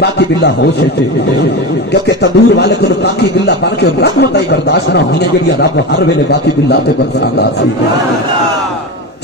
باقی بلا ہوش ہے کیونکہ تندور والے کو باقی بلا بن کے رحمت ہی برداشت نہ ہوئی جڑی رب ہر ویلے باقی بلا تے برساندا سی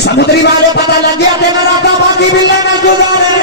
سمندری والے پتہ لگ گیا تے میرا تا باقی بلا نہ گزارے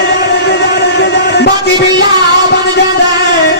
باقی بلا بن جاندا ہے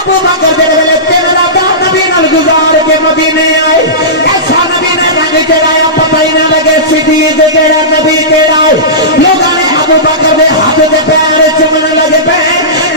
ابو بکر دے ویلے تے میرا تا نبی نال گزار کے مدینے آئے ایسا نبی نے رنگ چڑھایا پتہ ہی نہ لگے صدیق کیڑا نبی کیڑا ہے لوگوں نے ابو بکر دے ہاتھ تے پیر چومن لگے پے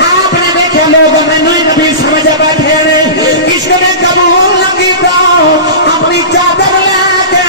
آپ نے دیکھا لوگ مینوں ہی نبی سمجھ بیٹھے نے عشق نے قبول نہ کیتا اپنی چادر لے کے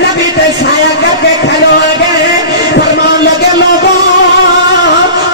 نبی تے سایہ کر کے کھلو گئے فرمان لگے لوگوں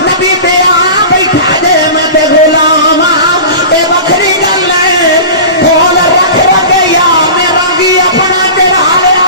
نبی تے آ بیٹھا دے میں تے غلام اے وکھری گل ہے کول رکھ رکھ یا میرا بھی اپنا چڑھا لیا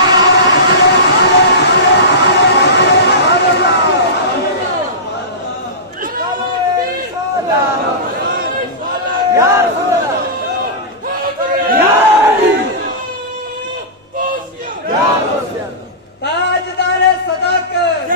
تاجدار صداقت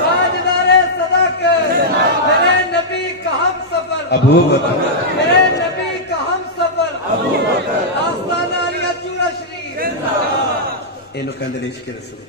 تاجدار صداقت میرے نبی کا ہم سفر ابو بکر میرے نبی کا ہم سفر آستانہ علیہ چورا شریف اینو کہندے نے عشق رسول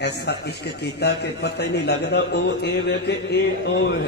ایسا عشق کیتا کہ پتہ ہی نہیں لگدا او اے وے کہ اے او وے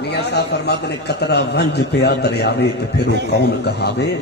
میاں صاحب فرماتے نے قطرہ ونج پیا دریاوے تے پھر او کون کہاوے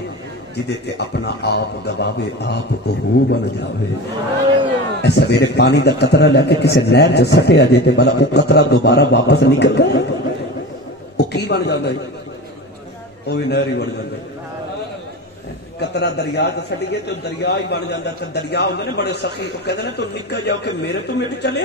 جدے تے اپنا آپ گواوے آپ اوہ بن جاوے ایسا میرے پانی دا قطرہ لے کے کسے نہر جو سٹے آجے تے بلا او قطرہ دوبارہ واپس نکل گیا او کی بن جاتا ہے او بھی نہر ہی بن جاتا ہے قطرہ دریا دا سٹی گئے تو دریا ہی بن جاتا ہے دریا ہوندے نے بڑے سخی تو کہتے ہیں تو نکل جاؤ کہ میرے تو مٹ چلے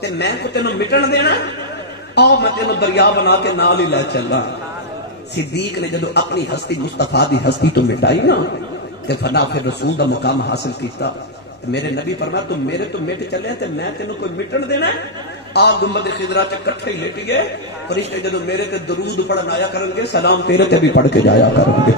تے میں کو تینوں مٹن دینا آؤ میں تینوں دریا بنا کے نال ہی لے چلنا صدیق نے جدو اپنی ہستی مصطفیٰ دی ہستی تو مٹائی نا تے فنا پھر رسول دا مقام حاصل کیتا میرے نبی فرمایا تو میرے تو مٹ چلے تے میں تینوں کوئی مٹن دینا ہے آپ گنبد خضرا تے کٹھے ہی لیٹی گئے فرشتے جدو میرے تے درود پڑھن آیا کرن گے سلام تیرے تے بھی پڑھ کے جایا کرن گے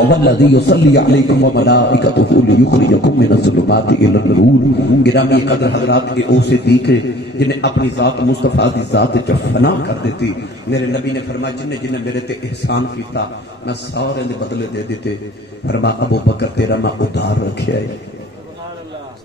والذی یصلی علیکم وملائکتہ لیخرجکم من الظلمات الی النور گرامی قدر حضرات کے او صدیق جنہیں اپنی ذات مصطفیٰ دی ذات چ فنا کر دیتی میرے نبی نے فرمایا جنہیں میرے تے احسان کیتا میں سارے دے بدلے دے دیتے فرمایا ابو بکر تیرا میں ادھار رکھیا ہے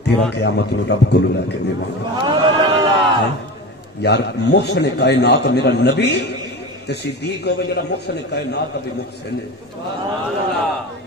تیرا قیامت نو رب کو لے کے دیواں یار محسن کائنات میرا نبی تے صدیق ہوے جڑا محسن کائنات ابھی محسن ہے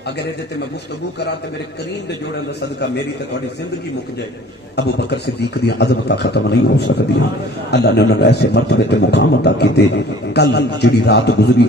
اگر یہ تے میں گفتگو کراں تے میرے کریم دے جوڑے دا صدقہ میری تے تہاڈی زندگی مک جائے ابو بکر صدیق دی عظمت ختم نہیں ہو سکدی اللہ نے انہاں ایسے مرتبے تے مقام عطا کیتے کل جڑی رات گزری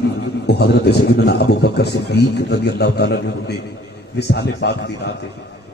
وہ حضرت سیدنا ابو بکر صدیق رضی اللہ تعالی عنہ دے وصال پاک دی رات ہے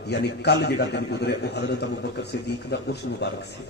یعنی کل جڑا دن گزرے وہ حضرت ابو بکر صدیق دا عرس مبارک سی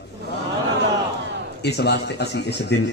اس واسطے اسی اس دن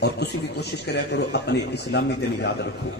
اور تسی بھی کوشش کریا کرو اپنے اسلامی دن یاد رکھو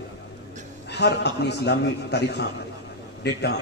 ہر اپنی اسلامی تاریخاں ڈیٹاں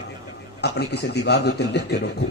اپنی کسی دیوار دے تے لکھ کے رکھو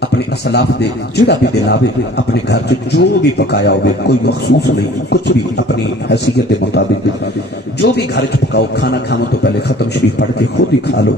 اپنے اسلاف دے جڑا بھی دن آوے اپنے گھر چ جو بھی پکایا ہوئے کوئی مخصوص نہیں کچھ بھی اپنی حیثیت کے مطابق جو بھی گھر چ پکاؤ کھانا کھانا تو پہلے ختم شریف پڑھ کے خود ہی کھا لو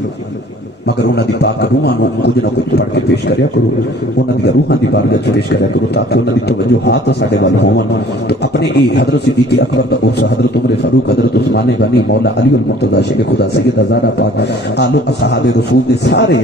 مگر انہاں دی پاک روحاں نو کچھ نہ کچھ پڑھ کے پیش کریا کرو انہاں دی روحاں دی بارگاہ وچ پیش کریا کرو تاکہ انہاں دی توجہات ساڈے ول ہون تو اپنے اے حضرت صدیق اکبر دا عرس حضرت عمر فاروق حضرت عثمان غنی مولا علی المرتضی شیخ خدا سید زادہ پاک آلو اصحاب رسول دے سارے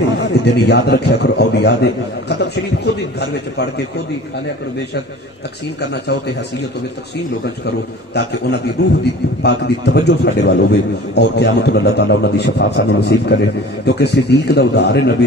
دن یاد رکھیا کرو اولیاء دے ختم شریف خود ہی گھر وچ پڑھ کے خود ہی کھا لیا کرو بے شک تقسیم کرنا چاہو تے حیثیت ہوے تقسیم لوگاں وچ کرو تاکہ انہاں دی روح دی پاک دی توجہ ساڈے ول ہوے اور قیامت اللہ تعالی انہاں دی شفاعت سانو نصیب کرے کیونکہ صدیق دا ادھار نبی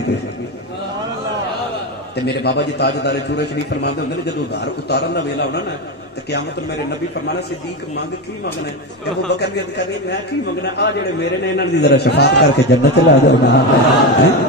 تے میرے بابا جی تاجدار چورے شریف فرماندے ہوندے نے جدوں ادھار اتارن دا ویلا ہونا نا تے قیامت میرے نبی فرمانا صدیق مانگ کی مانگنا ہے ابو بکر بھی عرض کرنی میں کی مانگنا آ جڑے میرے نے انہاں دی ذرا شفاعت کر کے جنت لے جاؤ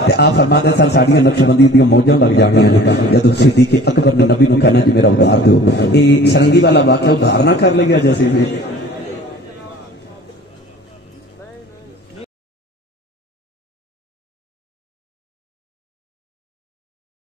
تے آ فرماندے سن ساڈیاں نقشبندی دی موجاں لگ جانیاں جدوں صدیق اکبر نے نبی نو کہنا جی میرا ادھار دیو اے سرنگی والا واقعہ ادھار نہ کر لیا جیسے